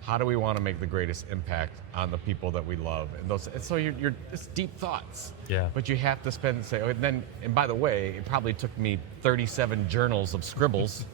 How do we want to make the greatest impact on the people that we love? And so it's deep thoughts. Yeah. But you have to and by the way, it probably took me 37 journals of scribbles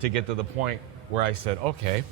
to get to the point where I said, okay,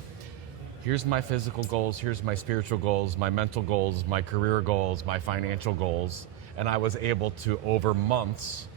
here's my physical goals, here's my spiritual goals, my mental goals, my career goals, my financial goals. And I was able to, over months,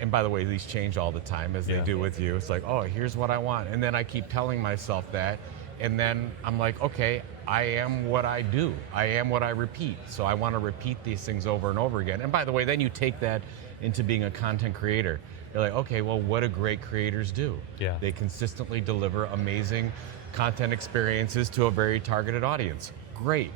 and by the way, these change all the time as they do with you. It's like, oh, here's what I want. And then I keep telling myself that. And then I'm like, okay, I am what I do. I am what I repeat. So I want to repeat these things over and over again. And by the way, then you take that into being a content creator. You're like, okay, well, what do great creators do? Yeah. They consistently deliver amazing content experiences to a very targeted audience. Great.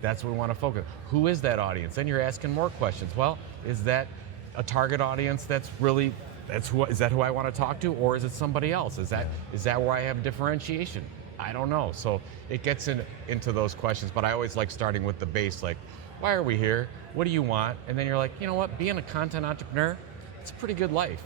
That's what we want to focus. Who is that audience? Then you're asking more questions. Well, is that a target audience is that who I want to talk to, or is it somebody else? Is that where I have differentiation? I don't know. So it gets into those questions, but I always like starting with the base, like, why are we here? What do you want? And then you're like, you know what? Being a content entrepreneur, it's a pretty good life.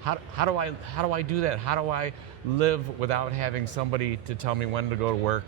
How do I do that? How do I live without having somebody to tell me when to go to work,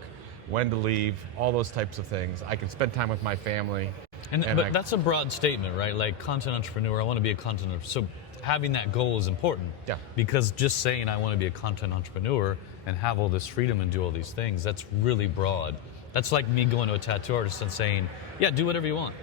when to leave, all those types of things? I can spend time with my family. But that's a broad statement, right? Like content entrepreneur, I want to be a content entrepreneur. So having that goal is important. Yeah. Because just saying I want to be a content entrepreneur and have all this freedom and do all these things, that's really broad. That's like me going to a tattoo artist and saying, yeah, do whatever you want.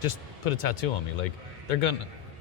Just put a tattoo on me. Like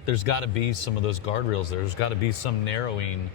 there's got to be some of those guardrails there. There's got to be some narrowing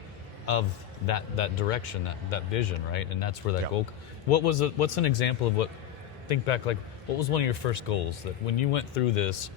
of that direction, that vision, right? And that's where that goal. What's an example of think back, like what was one of your first goals that when you went through this,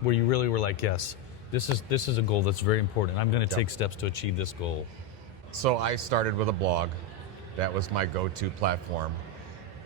where you really were like, yes, this is a goal that's very important. I'm going to take steps to achieve this goal. So I started with a blog. That was my go-to platform.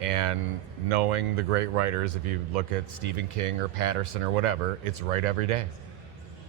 And knowing the great writers, if you look at Stephen King or Patterson or whatever, it's write every day.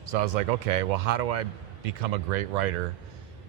So I was like, okay, well, how do I become a great writer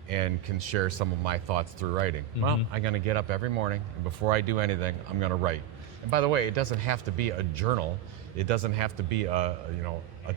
and can share some of my thoughts through writing? Well, I'm going to get up every morning, and before I do anything, I'm going to write. And by the way, it doesn't have to be a journal. It doesn't have to be a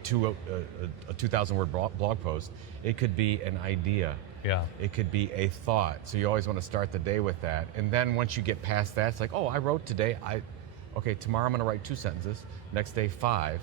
2,000-word blog post. It could be an idea. Yeah. It could be a thought. So you always want to start the day with that. And then once you get past that, it's like, oh, I wrote today. Okay, tomorrow I'm going to write 2 sentences. Next day, 5.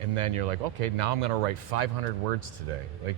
And then you're like, okay, now I'm going to write 500 words today. Like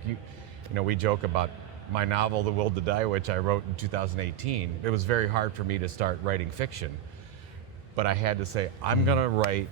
we joke about my novel, The Will to Die, which I wrote in 2018. It was very hard for me to start writing fiction. But I had to say, I'm going to write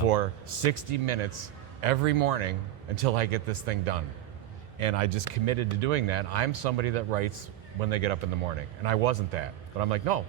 for 60 minutes every morning until I get this thing done. And I just committed to doing that. I'm somebody that writes when they get up in the morning. And I wasn't that. But I'm like, no.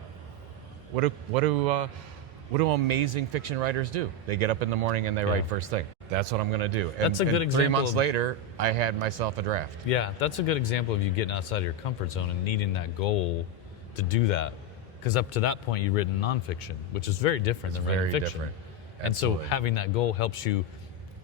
What do amazing fiction writers do? They get up in the morning and they write first thing. That's what I'm going to do. That's a good example. 3 months later, I had myself a draft. Yeah, that's a good example of you getting outside of your comfort zone and needing that goal to do that. Because up to that point, you've written nonfiction, which is very different than writing fiction. Different. And so having that goal helps you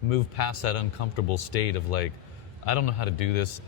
move past that uncomfortable state of like, I don't know how to do this.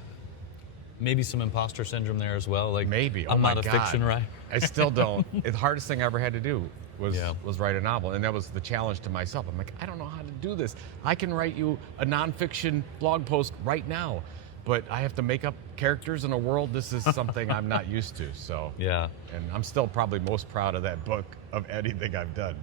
Maybe some imposter syndrome there as well. Like maybe. I'm not a fiction writer. I still don't. The hardest thing I ever had to do was write a novel, and that was the challenge to myself. I'm like, I don't know how to do this. I can write you a nonfiction blog post right now, but I have to make up characters in a world. This is something I'm not used to. So yeah, and I'm still probably most proud of that book of anything I've done.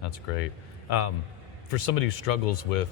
That's great. For somebody who struggles with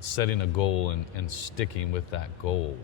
setting a goal and sticking with that goal,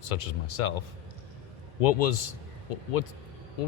such as myself, what was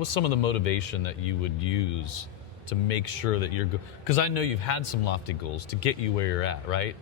some of the motivation that you would use to make sure that you're good? Because I know you've had some lofty goals to get you where you're at, right?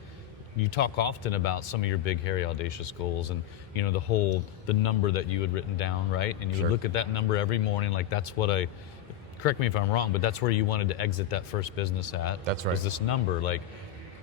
You talk often about some of your big, hairy, audacious goals, and the number that you had written down, right? And you would look at that number every morning, like that's what correct me if I'm wrong, but that's where you wanted to exit that first business at. That's right. Was this number. Like,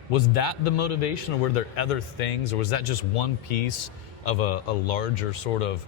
was that the motivation, or were there other things, or was that just one piece of a larger sort of,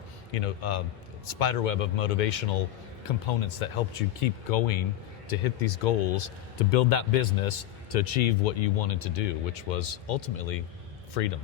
spiderweb of motivational components that helped you keep going to hit these goals, to build that business, to achieve what you wanted to do, which was ultimately freedom?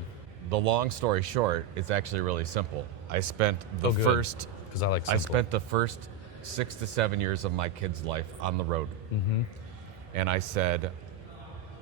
The long story short, it's actually really simple. I spent the first 6 to 7 years of my kid's life on the road. And I said,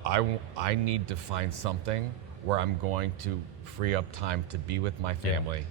I need to find something where I'm going to free up time to be with my family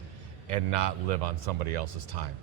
and not live on somebody else's time.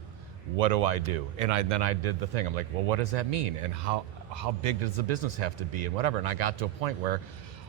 What do I do? And then I did the thing. I'm like, well, what does that mean? And how big does the business have to be and whatever? And I got to a point where,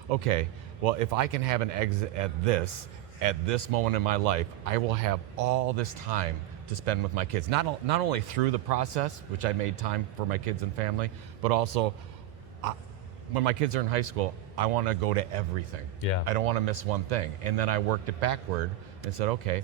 okay, well, if I can have an exit at this moment in my life, I will have all this time to spend with my kids. Not only through the process, which I made time for my kids and family, but also when my kids are in high school, I want to go to everything. Yeah. I don't want to miss one thing. And then I worked it backward and said, okay,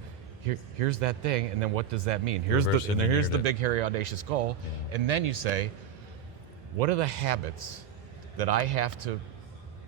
here's that thing, and then what does that mean? Here's the big, hairy, audacious goal. Yeah. And then you say, what are the habits that I have to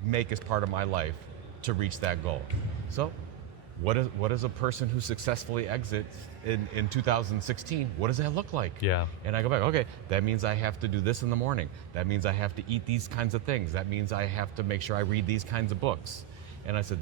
make as part of my life to reach that goal? So what is a person who successfully exits in 2016, what does that look like? Yeah. And I go back, okay, that means I have to do this in the morning. That means I have to eat these kinds of things. That means I have to make sure I read these kinds of books. And I said,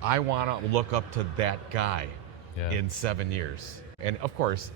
I want to look up to that guy in 7 years. And of course,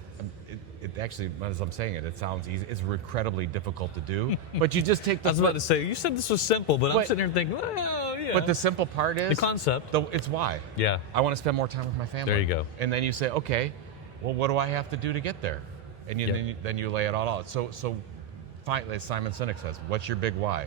it actually, as I'm saying it sounds easy. It's incredibly difficult to do, but you just take the... I was about to say, you said this was simple, but I'm sitting here thinking, well, yeah. But the simple part is The concept. It's why. Yeah. I want to spend more time with my family. There you go. And then you say, okay, well, what do I have to do to get there? And then you lay it all out. So as Simon Sinek says, what's your big why?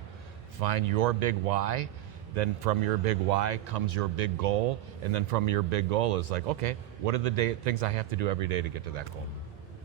Find your big why. Then from your big why comes your big goal. And then from your big goal is like, okay, what are the things I have to do every day to get to that goal?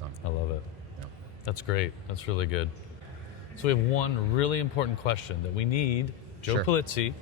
Done. I love it. Yeah. That's great. That's really good. So we have one really important question that we need Joe Sure. Pulizzi,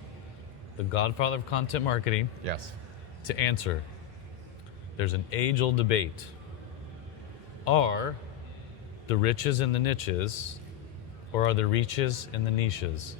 the godfather of content marketing, Yes. to answer. There's an age-old debate. Are the riches in the niches, or are the reaches in the niches?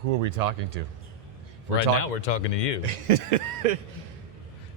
Who are we talking to? Now we're talking to you.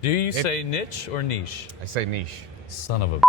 Do you say niche or niche? I say niche. Son of a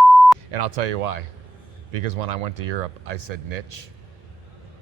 And I'll tell you why. Because when I went to Europe, I said niche,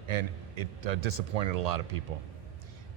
and it disappointed a lot of people.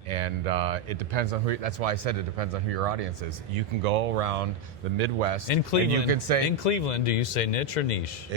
And it depends on who. That's why I said it depends on who your audience is. You can go around the Midwest In Cleveland, and you can say in Cleveland, do you say niche or niche?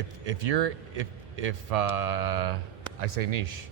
if I say niche,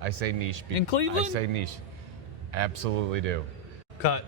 I say niche. In Cleveland? I say niche. Absolutely do. Cut.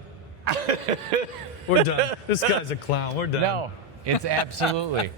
We're done. This guy's a clown. We're done. No, it's absolutely.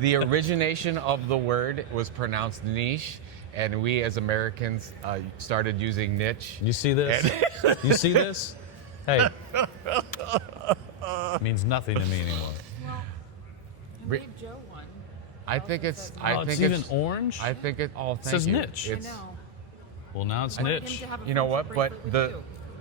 The origination of the word was pronounced niche, and we as Americans started using niche. You see this? You see this? Hey. It means nothing to me anymore. I gave Joe one. I think it's. It's even orange? I think it. Oh, It thank says you. niche. It's, Well, now it's niche. you know what? But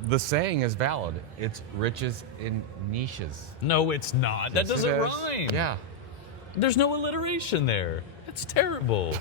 the saying is valid. It's riches in niches. No, it's not. That Yes, it doesn't is. rhyme. Yeah. There's no alliteration there. It's terrible.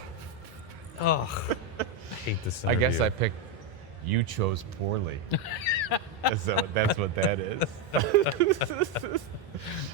Ugh. I hate this I interview. guess I picked. You chose poorly. So that's what that is.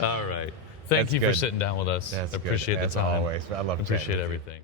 All right. Thank That's you for good. sitting down with us. That's good. Appreciate As the time. always. I love chatting Appreciate with you. everything.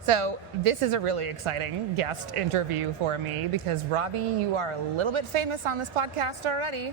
So this is a really exciting guest interview for me because Robbie, you are a little bit famous on this podcast already.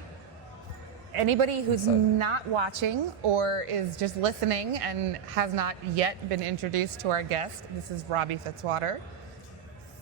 Anybody who's not watching or is just listening and has not yet been introduced to our guest, this is Robbie Fitzwater.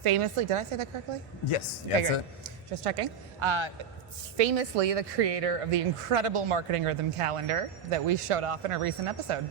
Famously, did I say that correctly? Yes, Okay, that's great. it. Just checking. Famously the creator of the incredible marketing rhythm calendar that we showed off in a recent episode.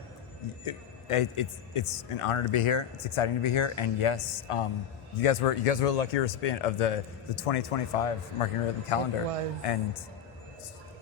It's an honor to be here. It's exciting to be here, and yes, you guys were a lucky recipient of the 2025 marketing rhythm calendar, was. and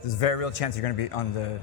there's a very real chance you're going to be on the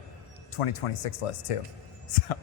2026 list too. So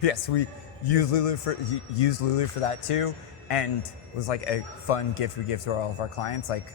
yes, we used Lulu for that too, and it was like a fun gift we give to all of our clients. Like,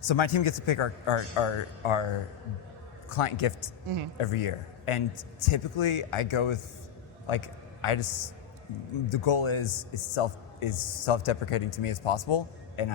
so my team gets to pick our client gift every year, and typically I go with the goal is self-deprecating to me as possible, and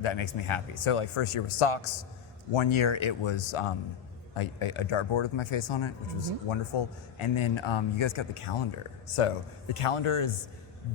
that makes me happy. So like first year was socks, 1 year it was a dartboard with my face on it, which was wonderful, and then you guys got the calendar. So the calendar is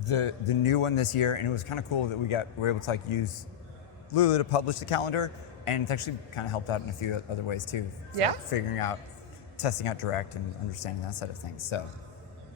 the new one this year, and it was kind of cool that we were able to like use Lulu to publish the calendar, and it's actually kind of helped out in a few other ways too. So Yeah? figuring out, testing out direct and understanding that side of things. So.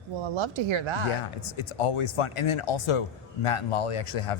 Well, I love to hear that. Yeah, it's always fun. And then also, Matt and Lolly actually have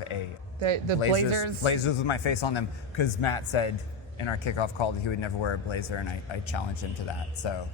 The blazers. Blazers with my face on them, because Matt said in our kickoff call that he would never wear a blazer, and I challenged him to that. So,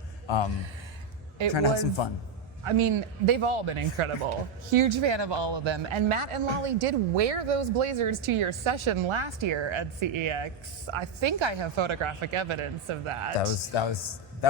It trying to have some was- fun. I mean, they've all been incredible. Huge fan of all of them. And Matt and Lolly did wear those blazers to your session last year at CEX. I think I have photographic evidence of that. That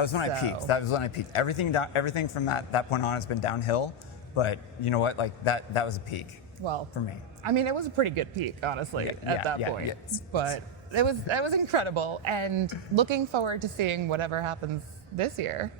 was when I peaked. So- That was when I peaked. Everything from that point on has been downhill. But you know what? Like that was a peak. Well, for me. I mean, it was a pretty good peak, honestly, at that point. Yeah. But that was incredible, and looking forward to seeing whatever happens this year.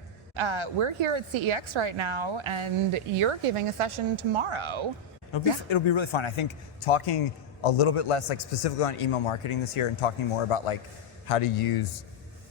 We're here at CEX right now, and you're giving a session tomorrow. It'll be really fun. I think talking a little bit less like specifically on email marketing this year, and talking more about like how to use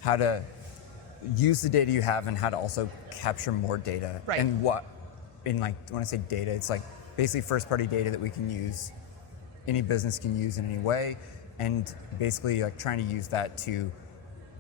the data you have and how to also capture more data. Right. And when I say data, it's like basically first party data that we can use, any business can use in any way, and basically like trying to use that to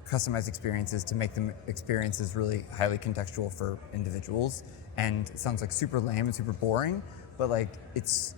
customize experiences to make them experiences really highly contextual for individuals. And it sounds like super lame and super boring, but like it's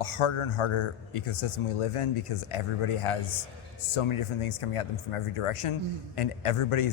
a harder and harder ecosystem we live in because everybody has so many different things coming at them from every direction, and everybody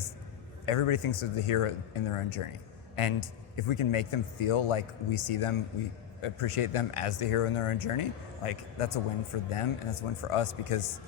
thinks they're the hero in their own journey. And if we can make them feel like we see them, we appreciate them as the hero in their own journey, like that's a win for them and that's a win for us, because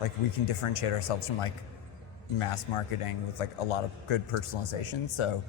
like we can differentiate ourselves from like mass marketing with like a lot of good personalization. So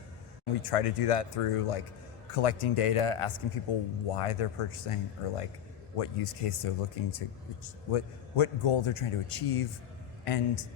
we try to do that through like collecting data, asking people why they're purchasing, or like what use case they're looking to, what goal they're trying to achieve, and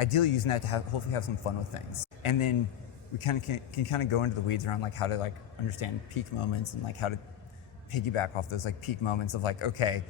ideally using that to hopefully have some fun with things. And then we can kind of go into the weeds around like how to like understand peak moments and like how to piggyback off those like peak moments of like, okay,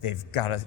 they've got a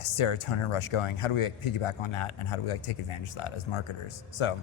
serotonin rush going. How do we like piggyback on that, and how do we like take advantage of that as marketers? So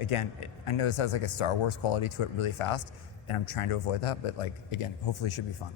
again, I know this has like a Star Wars quality to it really fast, and I'm trying to avoid that, but like again, hopefully it should be fun.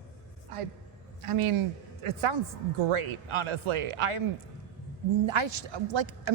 I mean, it sounds great, honestly. I'm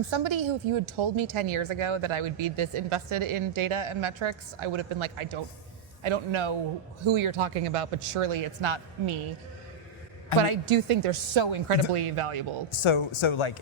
somebody who, if you had told me 10 years ago that I would be this invested in data and metrics, I would have been like, I don't know who you're talking about, but surely it's not me. But I do think they're so incredibly valuable. So like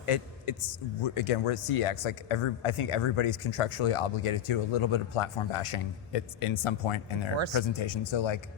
it's again, we're at CEX. Like I think everybody's contractually obligated to a little bit of platform bashing in some point in their presentation. So like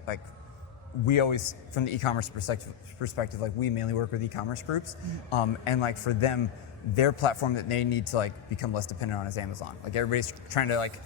we always, from the e-commerce perspective, like we mainly work with e-commerce groups, and like for them, their platform that they need to like become less dependent on is Amazon. Like everybody's trying to like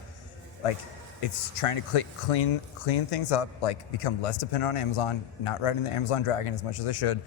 it's trying to clean things up, like become less dependent on Amazon, not riding the Amazon dragon as much as they should.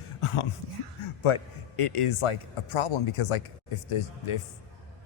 But it is like a problem because like if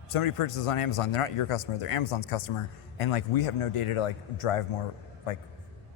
somebody purchases on Amazon, they're not your customer, they're Amazon's customer, and like we have no data to like drive more like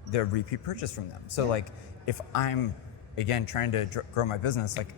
their repeat purchase from them. So like if I'm again trying to grow my business, like,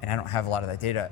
and I don't have a lot of that data,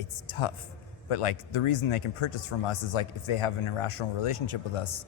it's tough. But like the reason they can purchase from us is like if they have an irrational relationship with us.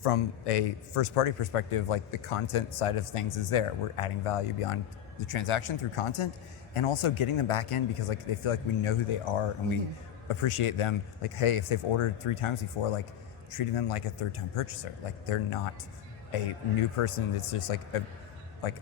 From a first-party perspective, like the content side of things is there. We're adding value beyond the transaction through content, and also getting them back in because like they feel like we know who they are and we appreciate them. Like, hey, if they've ordered 3 times before, like treating them like a third-time purchaser. Like they're not a new person that's just like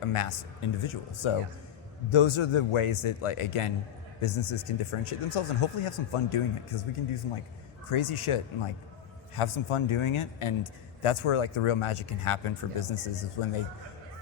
a mass individual. So those are the ways that like again businesses can differentiate themselves and hopefully have some fun doing it, because we can do some like crazy shit and like have some fun doing it. And that's where like the real magic can happen for businesses, is when they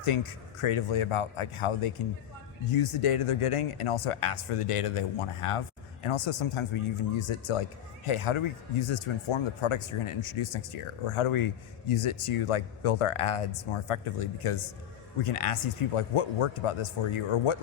think creatively about like how they can use the data they're getting and also ask for the data they want to have. And also sometimes we even use it to like, hey, how do we use this to inform the products you're going to introduce next year? Or how do we use it to like build our ads more effectively? Because we can ask these people like, what worked about this for you? Or what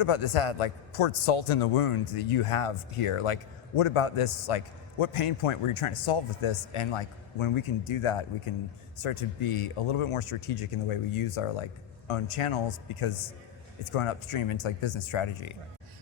about this ad like poured salt in the wound that you have here? Like, what about this, like, what pain point were you trying to solve with this? And like, when we can do that, we can start to be a little bit more strategic in the way we use our like own channels, because it's going upstream into like business strategy.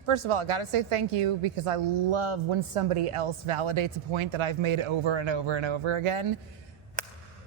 First of all, I gotta say thank you, because I love when somebody else validates a point that I've made over and over and over again.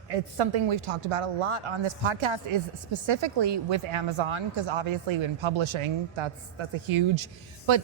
It's something we've talked about a lot on this podcast, is specifically with Amazon, because obviously in publishing, that's a huge, but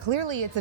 clearly it's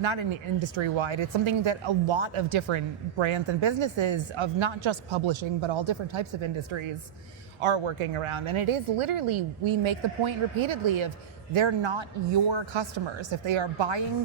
not an industry wide. It's something that a lot of different brands and businesses of not just publishing, but all different types of industries are working around. And it is literally, we make the point repeatedly of, they're not your customers. If they are buying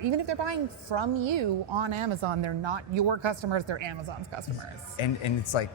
even if they're buying from you on Amazon, they're not your customers, they're Amazon's customers. And it's like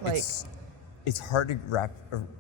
it's hard to wrap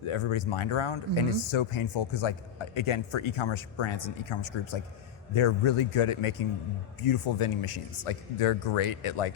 everybody's mind around, and it's so painful because like, again, for e-commerce brands and e-commerce groups, like they're really good at making beautiful vending machines. Like they're great at like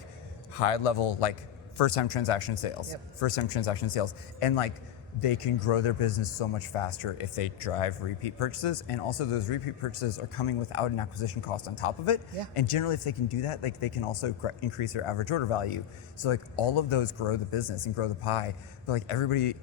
high level, like first-time transaction sales, and like they can grow their business so much faster if they drive repeat purchases. And also those repeat purchases are coming without an acquisition cost on top of it. Yeah. And generally if they can do that, like they can also increase their average order value. So like all of those grow the business and grow the pie. But like everybody,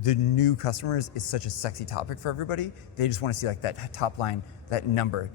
the new customers is such a sexy topic for everybody. They just want to see like that top line, that number,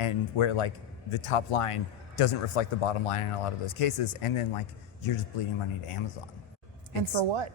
and where like the top line doesn't reflect the bottom line in a lot of those cases. And then like you're just bleeding money to Amazon. And for what?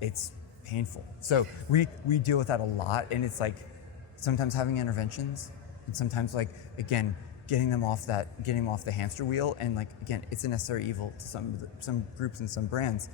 It's painful. So we deal with that a lot, and it's like sometimes having interventions, and sometimes like again getting them off the hamster wheel, and like again it's a necessary evil to some groups and some brands,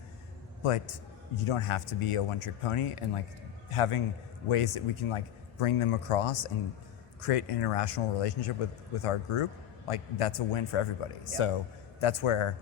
but you don't have to be a one-trick pony. And like having ways that we can like bring them across and create an interrational relationship with our group, like that's a win for everybody. Yeah. So that's where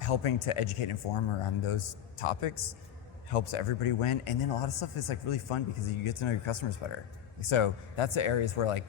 helping to educate and inform around those topics helps everybody win. And then a lot of stuff is like really fun because you get to know your customers better. So that's the areas where like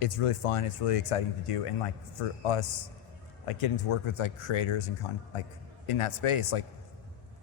it's really fun, it's really exciting to do. And like for us, like getting to work with like creators and like in that space, like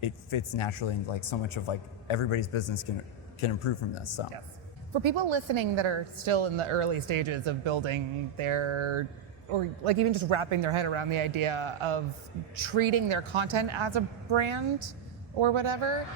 it fits naturally, and like so much of like everybody's business can improve from this. So Yes. For people listening that are still in the early stages of building their, or like even just wrapping their head around the idea of treating their content as a brand or whatever,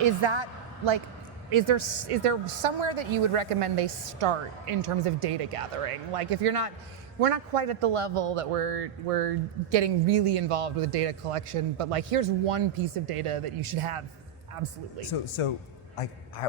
is that like, is there somewhere that you would recommend they start in terms of data gathering? Like if we're not quite at the level that we're getting really involved with data collection, but like here's one piece of data that you should have absolutely. So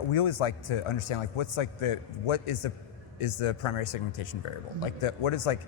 we always like to understand like what is the primary segmentation variable? Mm-hmm. Like what is like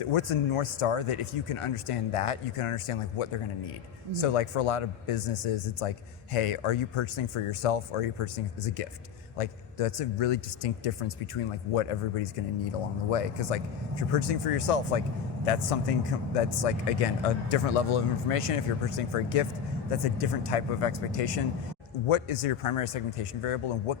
what's the North Star that if you can understand that, you can understand like what they're going to need. Mm-hmm. So like for a lot of businesses, it's like, hey, are you purchasing for yourself or are you purchasing as a gift? Like that's a really distinct difference between like what everybody's going to need along the way. Because like if you're purchasing for yourself, like that's something that's like, again, a different level of information. If you're purchasing for a gift, that's a different type of expectation. What is your primary segmentation variable and what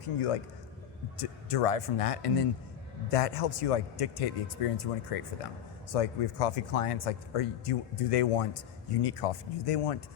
can you like derive from that? And then that helps you like dictate the experience you want to create for them. So like we have coffee clients, like do they want unique coffee? Do they want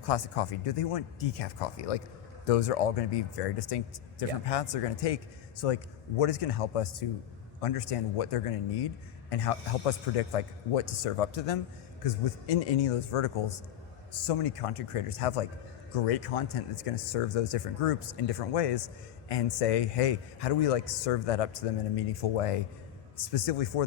classic coffee? Do they want decaf coffee? Like those are all going to be very distinct, different paths they're going to take. So like what is going to help us to understand what they're going to need and help us predict like what to serve up to them? Because within any of those verticals, so many content creators have like great content that's going to serve those different groups in different ways, and say, hey, how do we like serve that up to them in a meaningful way, specifically for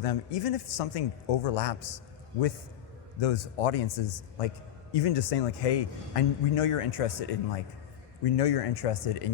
them, even if something overlaps with those audiences, like even just saying like, hey, and we know you're interested in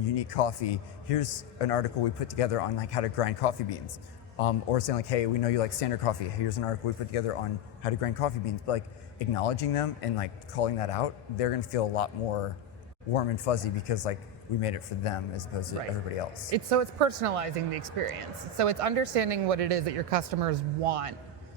unique coffee. Here's an article we put together on like how to grind coffee beans. Or saying like, hey, we know you like standard coffee. Here's an article we put together on how to grind coffee beans. But like acknowledging them and like calling that out, they're gonna feel a lot more warm and fuzzy because like we made it for them as opposed to everybody else. It's personalizing the experience. So it's understanding what it is that your customers want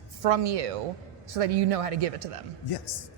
from you so that you know how to give it to them. Yes.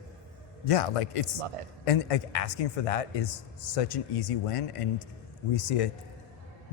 Yeah, like it's Love it. And like asking for that is such an easy win, and we see it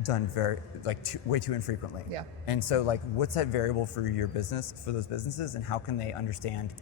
done very way too infrequently. Yeah. And so like what's that variable for your business, for those businesses, and how do they understand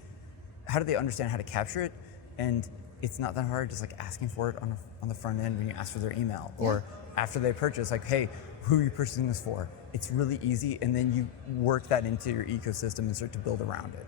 how to capture it? And it's not that hard, just like asking for it on the front end when you ask for their email or after they purchase, like, hey, who are you purchasing this for? It's really easy, and then you work that into your ecosystem and start to build around it.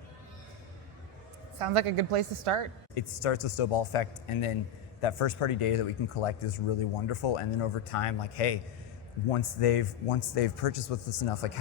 Sounds like a good place to start. It starts a snowball effect, and then that first party data that we can collect is really wonderful. And then over time, like, hey, once they've purchased with us enough, like,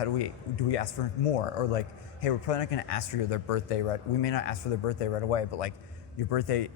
do we ask for more? Or like, hey, we're probably not going to ask for their birthday we may not ask for their birthday right away, but like the birthday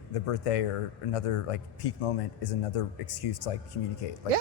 or another like peak moment is another excuse to like communicate. Like,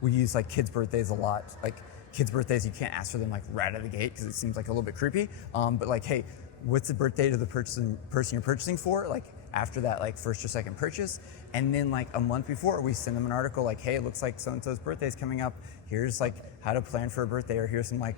we use like kids' birthdays a lot. Like kids' birthdays, you can't ask for them like right out of the gate because it seems like a little bit creepy. But like, hey, what's the birthday to the person you're purchasing for? Like after that, like first or second purchase, and then like a month before, we send them an article like, hey, it looks like so and so's birthday is coming up. Here's like how to plan for a birthday, or here's some like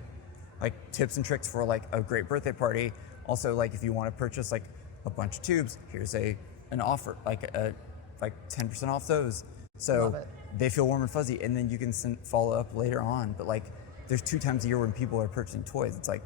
tips and tricks for like a great birthday party. Also, like if you want to purchase like a bunch of tubes, here's an offer, like 10% off those. So they feel warm and fuzzy, and then you can follow up later on. But like there's 2 times a year when people are purchasing toys. It's like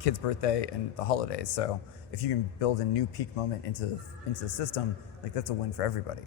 kid's birthday and the holidays. So if you can build a new peak moment into the system, like that's a win for everybody.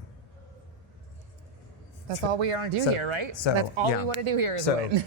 That's all we want to do here, right? So that's all we want to do here is win.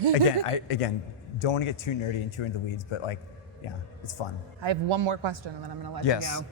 again, don't want to get too nerdy and too into the weeds, but like, yeah, it's fun. I have one more question, and then I'm going to let you go.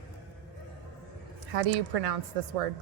How do you pronounce this word?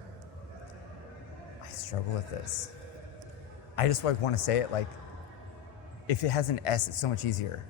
I struggle with this. I just like want to say it like, if it has an S, it's so much easier.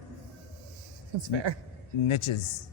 That's fair. Niches.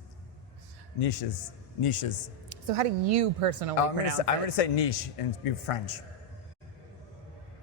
So how do you personally pronounce it? I'm going to say niche and be French.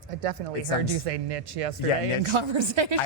I definitely heard you say niche yesterday in conversation.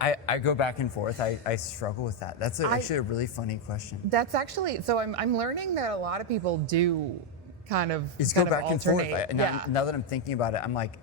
I go back and forth. I struggle with that. That's actually a really funny question. That's actually, so I'm learning that a lot of people do kind of go back alternate. and forth. Now that I'm thinking about it, I'm like,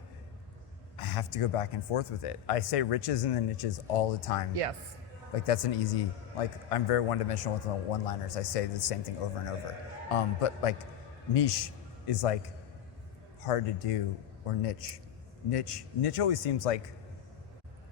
I have to go back and forth with it. I say riches and the niches all the time. Yes. Like that's an easy, like I'm very one-dimensional with the one-liners. I say the same thing over and over. But like niche is like hard to do, or niche. Niche always seems like,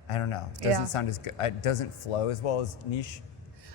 I don't know, doesn't sound as good. It doesn't flow as well as niche.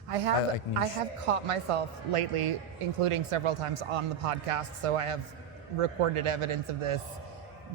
I have like niche. I have caught myself lately, including several times on the podcast, so I have recorded evidence of this,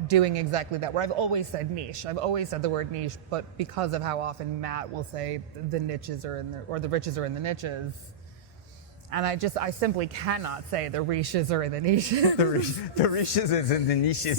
doing exactly that, where I've always said niche. I've always said the word niche, but because of how often Matt will say the niches are in the, or the riches are in the niches, and I simply cannot say the riches are in the niches. The riches is in the niches.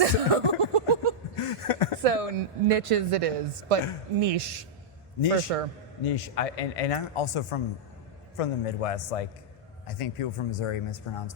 So niches it is, but niche for sure. Niche. And I'm also from the Midwest. Like, I think people from Missouri mispronounce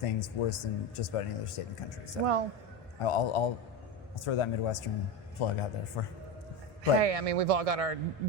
things worse than just about any other state in the country. So Well, I'll throw that Midwestern plug out there for. But hey, I mean, we've all got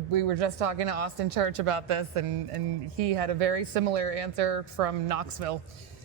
we were just talking to Austin Church about this, and he had a very similar answer from Knoxville.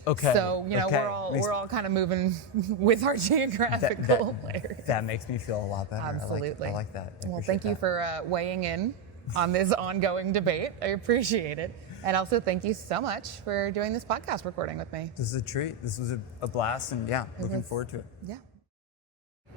Okay. So, you know, okay. we're all kind of moving with our geographical layers. That makes me feel a lot better. Absolutely. I like that. Well, thank you for weighing in on this ongoing debate. I appreciate it. And also thank you so much for doing this podcast recording with me. This is a treat. This was a blast, and looking forward to it. Yeah.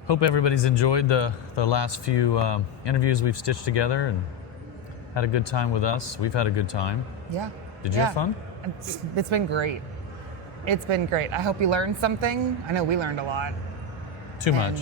Hope everybody's enjoyed the last few interviews we've stitched together and had a good time with us. We've had a good time. Yeah. Did you have fun? It's been great. It's been great. I hope you learned something. I know we learned a lot. Too much.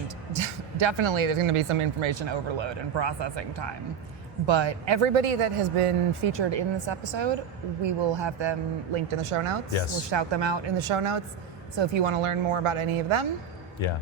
Definitely there's going to be some information overload and processing time. But everybody that has been featured in this episode, we will have them linked in the show notes. Yes. We'll shout them out in the show notes. So if you want to learn more about any of them,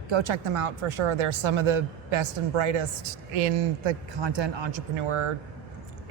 go check them out for sure. They're some of the best and brightest in the content entrepreneur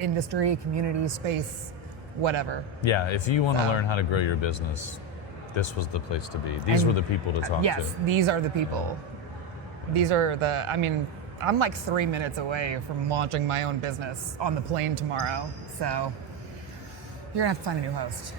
industry, community, space, whatever. Yeah, if you want to learn how to grow your business, this was the place to be. These were the people to talk to. Yes, these are the people. I'm like 3 minutes away from launching my own business on the plane tomorrow. So you're gonna have to find a new host.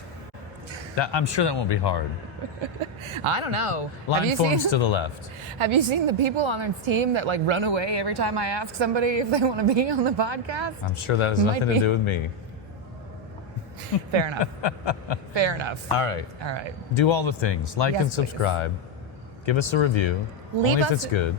I'm sure that won't be hard. I don't know. Line phones to the left. Have you seen the people on this team that like run away every time I ask somebody if they want to be on the podcast? I'm sure that has nothing to do with me. Fair enough. Fair enough. All right. Do all the things. Like Yes, and subscribe. Give us a review. Leave only if us- it's good.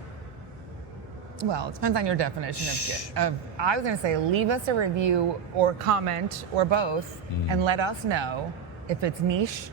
Well, it depends on your definition of good. I was going to say leave us a review or comment or both and let us know if it's niche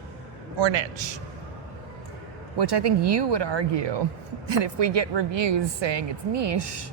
or niche. Which I think you would argue that if we get reviews saying it's niche,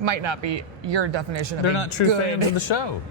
might not be your definition of They're a not true good. fans of the show.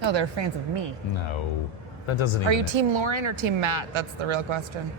No, they're fans of me. No, that doesn't even. Are you Team Lauren or Team Matt? That's the real question.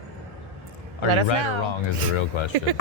Are Let you us right know. or wrong is the real question.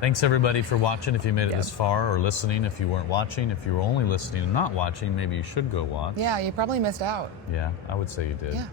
Thanks everybody for watching. If you made it this far, or listening if you weren't watching. If you were only listening and not watching, maybe you should go watch. Yeah, you probably missed out. Yeah, I would say you did. Yeah.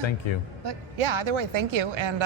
Thank you. But yeah, either way, thank you. And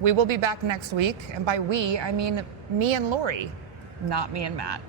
we will be back next week. And by we, I mean me and Lori, not me and Matt.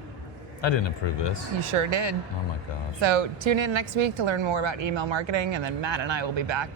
I didn't approve this. You sure did. Oh my gosh. So tune in next week to learn more about email marketing, and then Matt and I will be back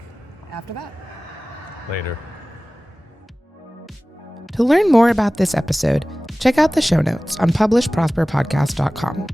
after that. Later. To learn more about this episode, check out the show notes on publishprosperpodcast.com.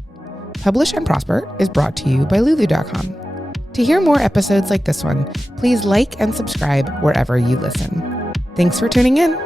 Publish and Prosper is brought to you by Lulu.com. To hear more episodes like this one, please like and subscribe wherever you listen. Thanks for tuning in.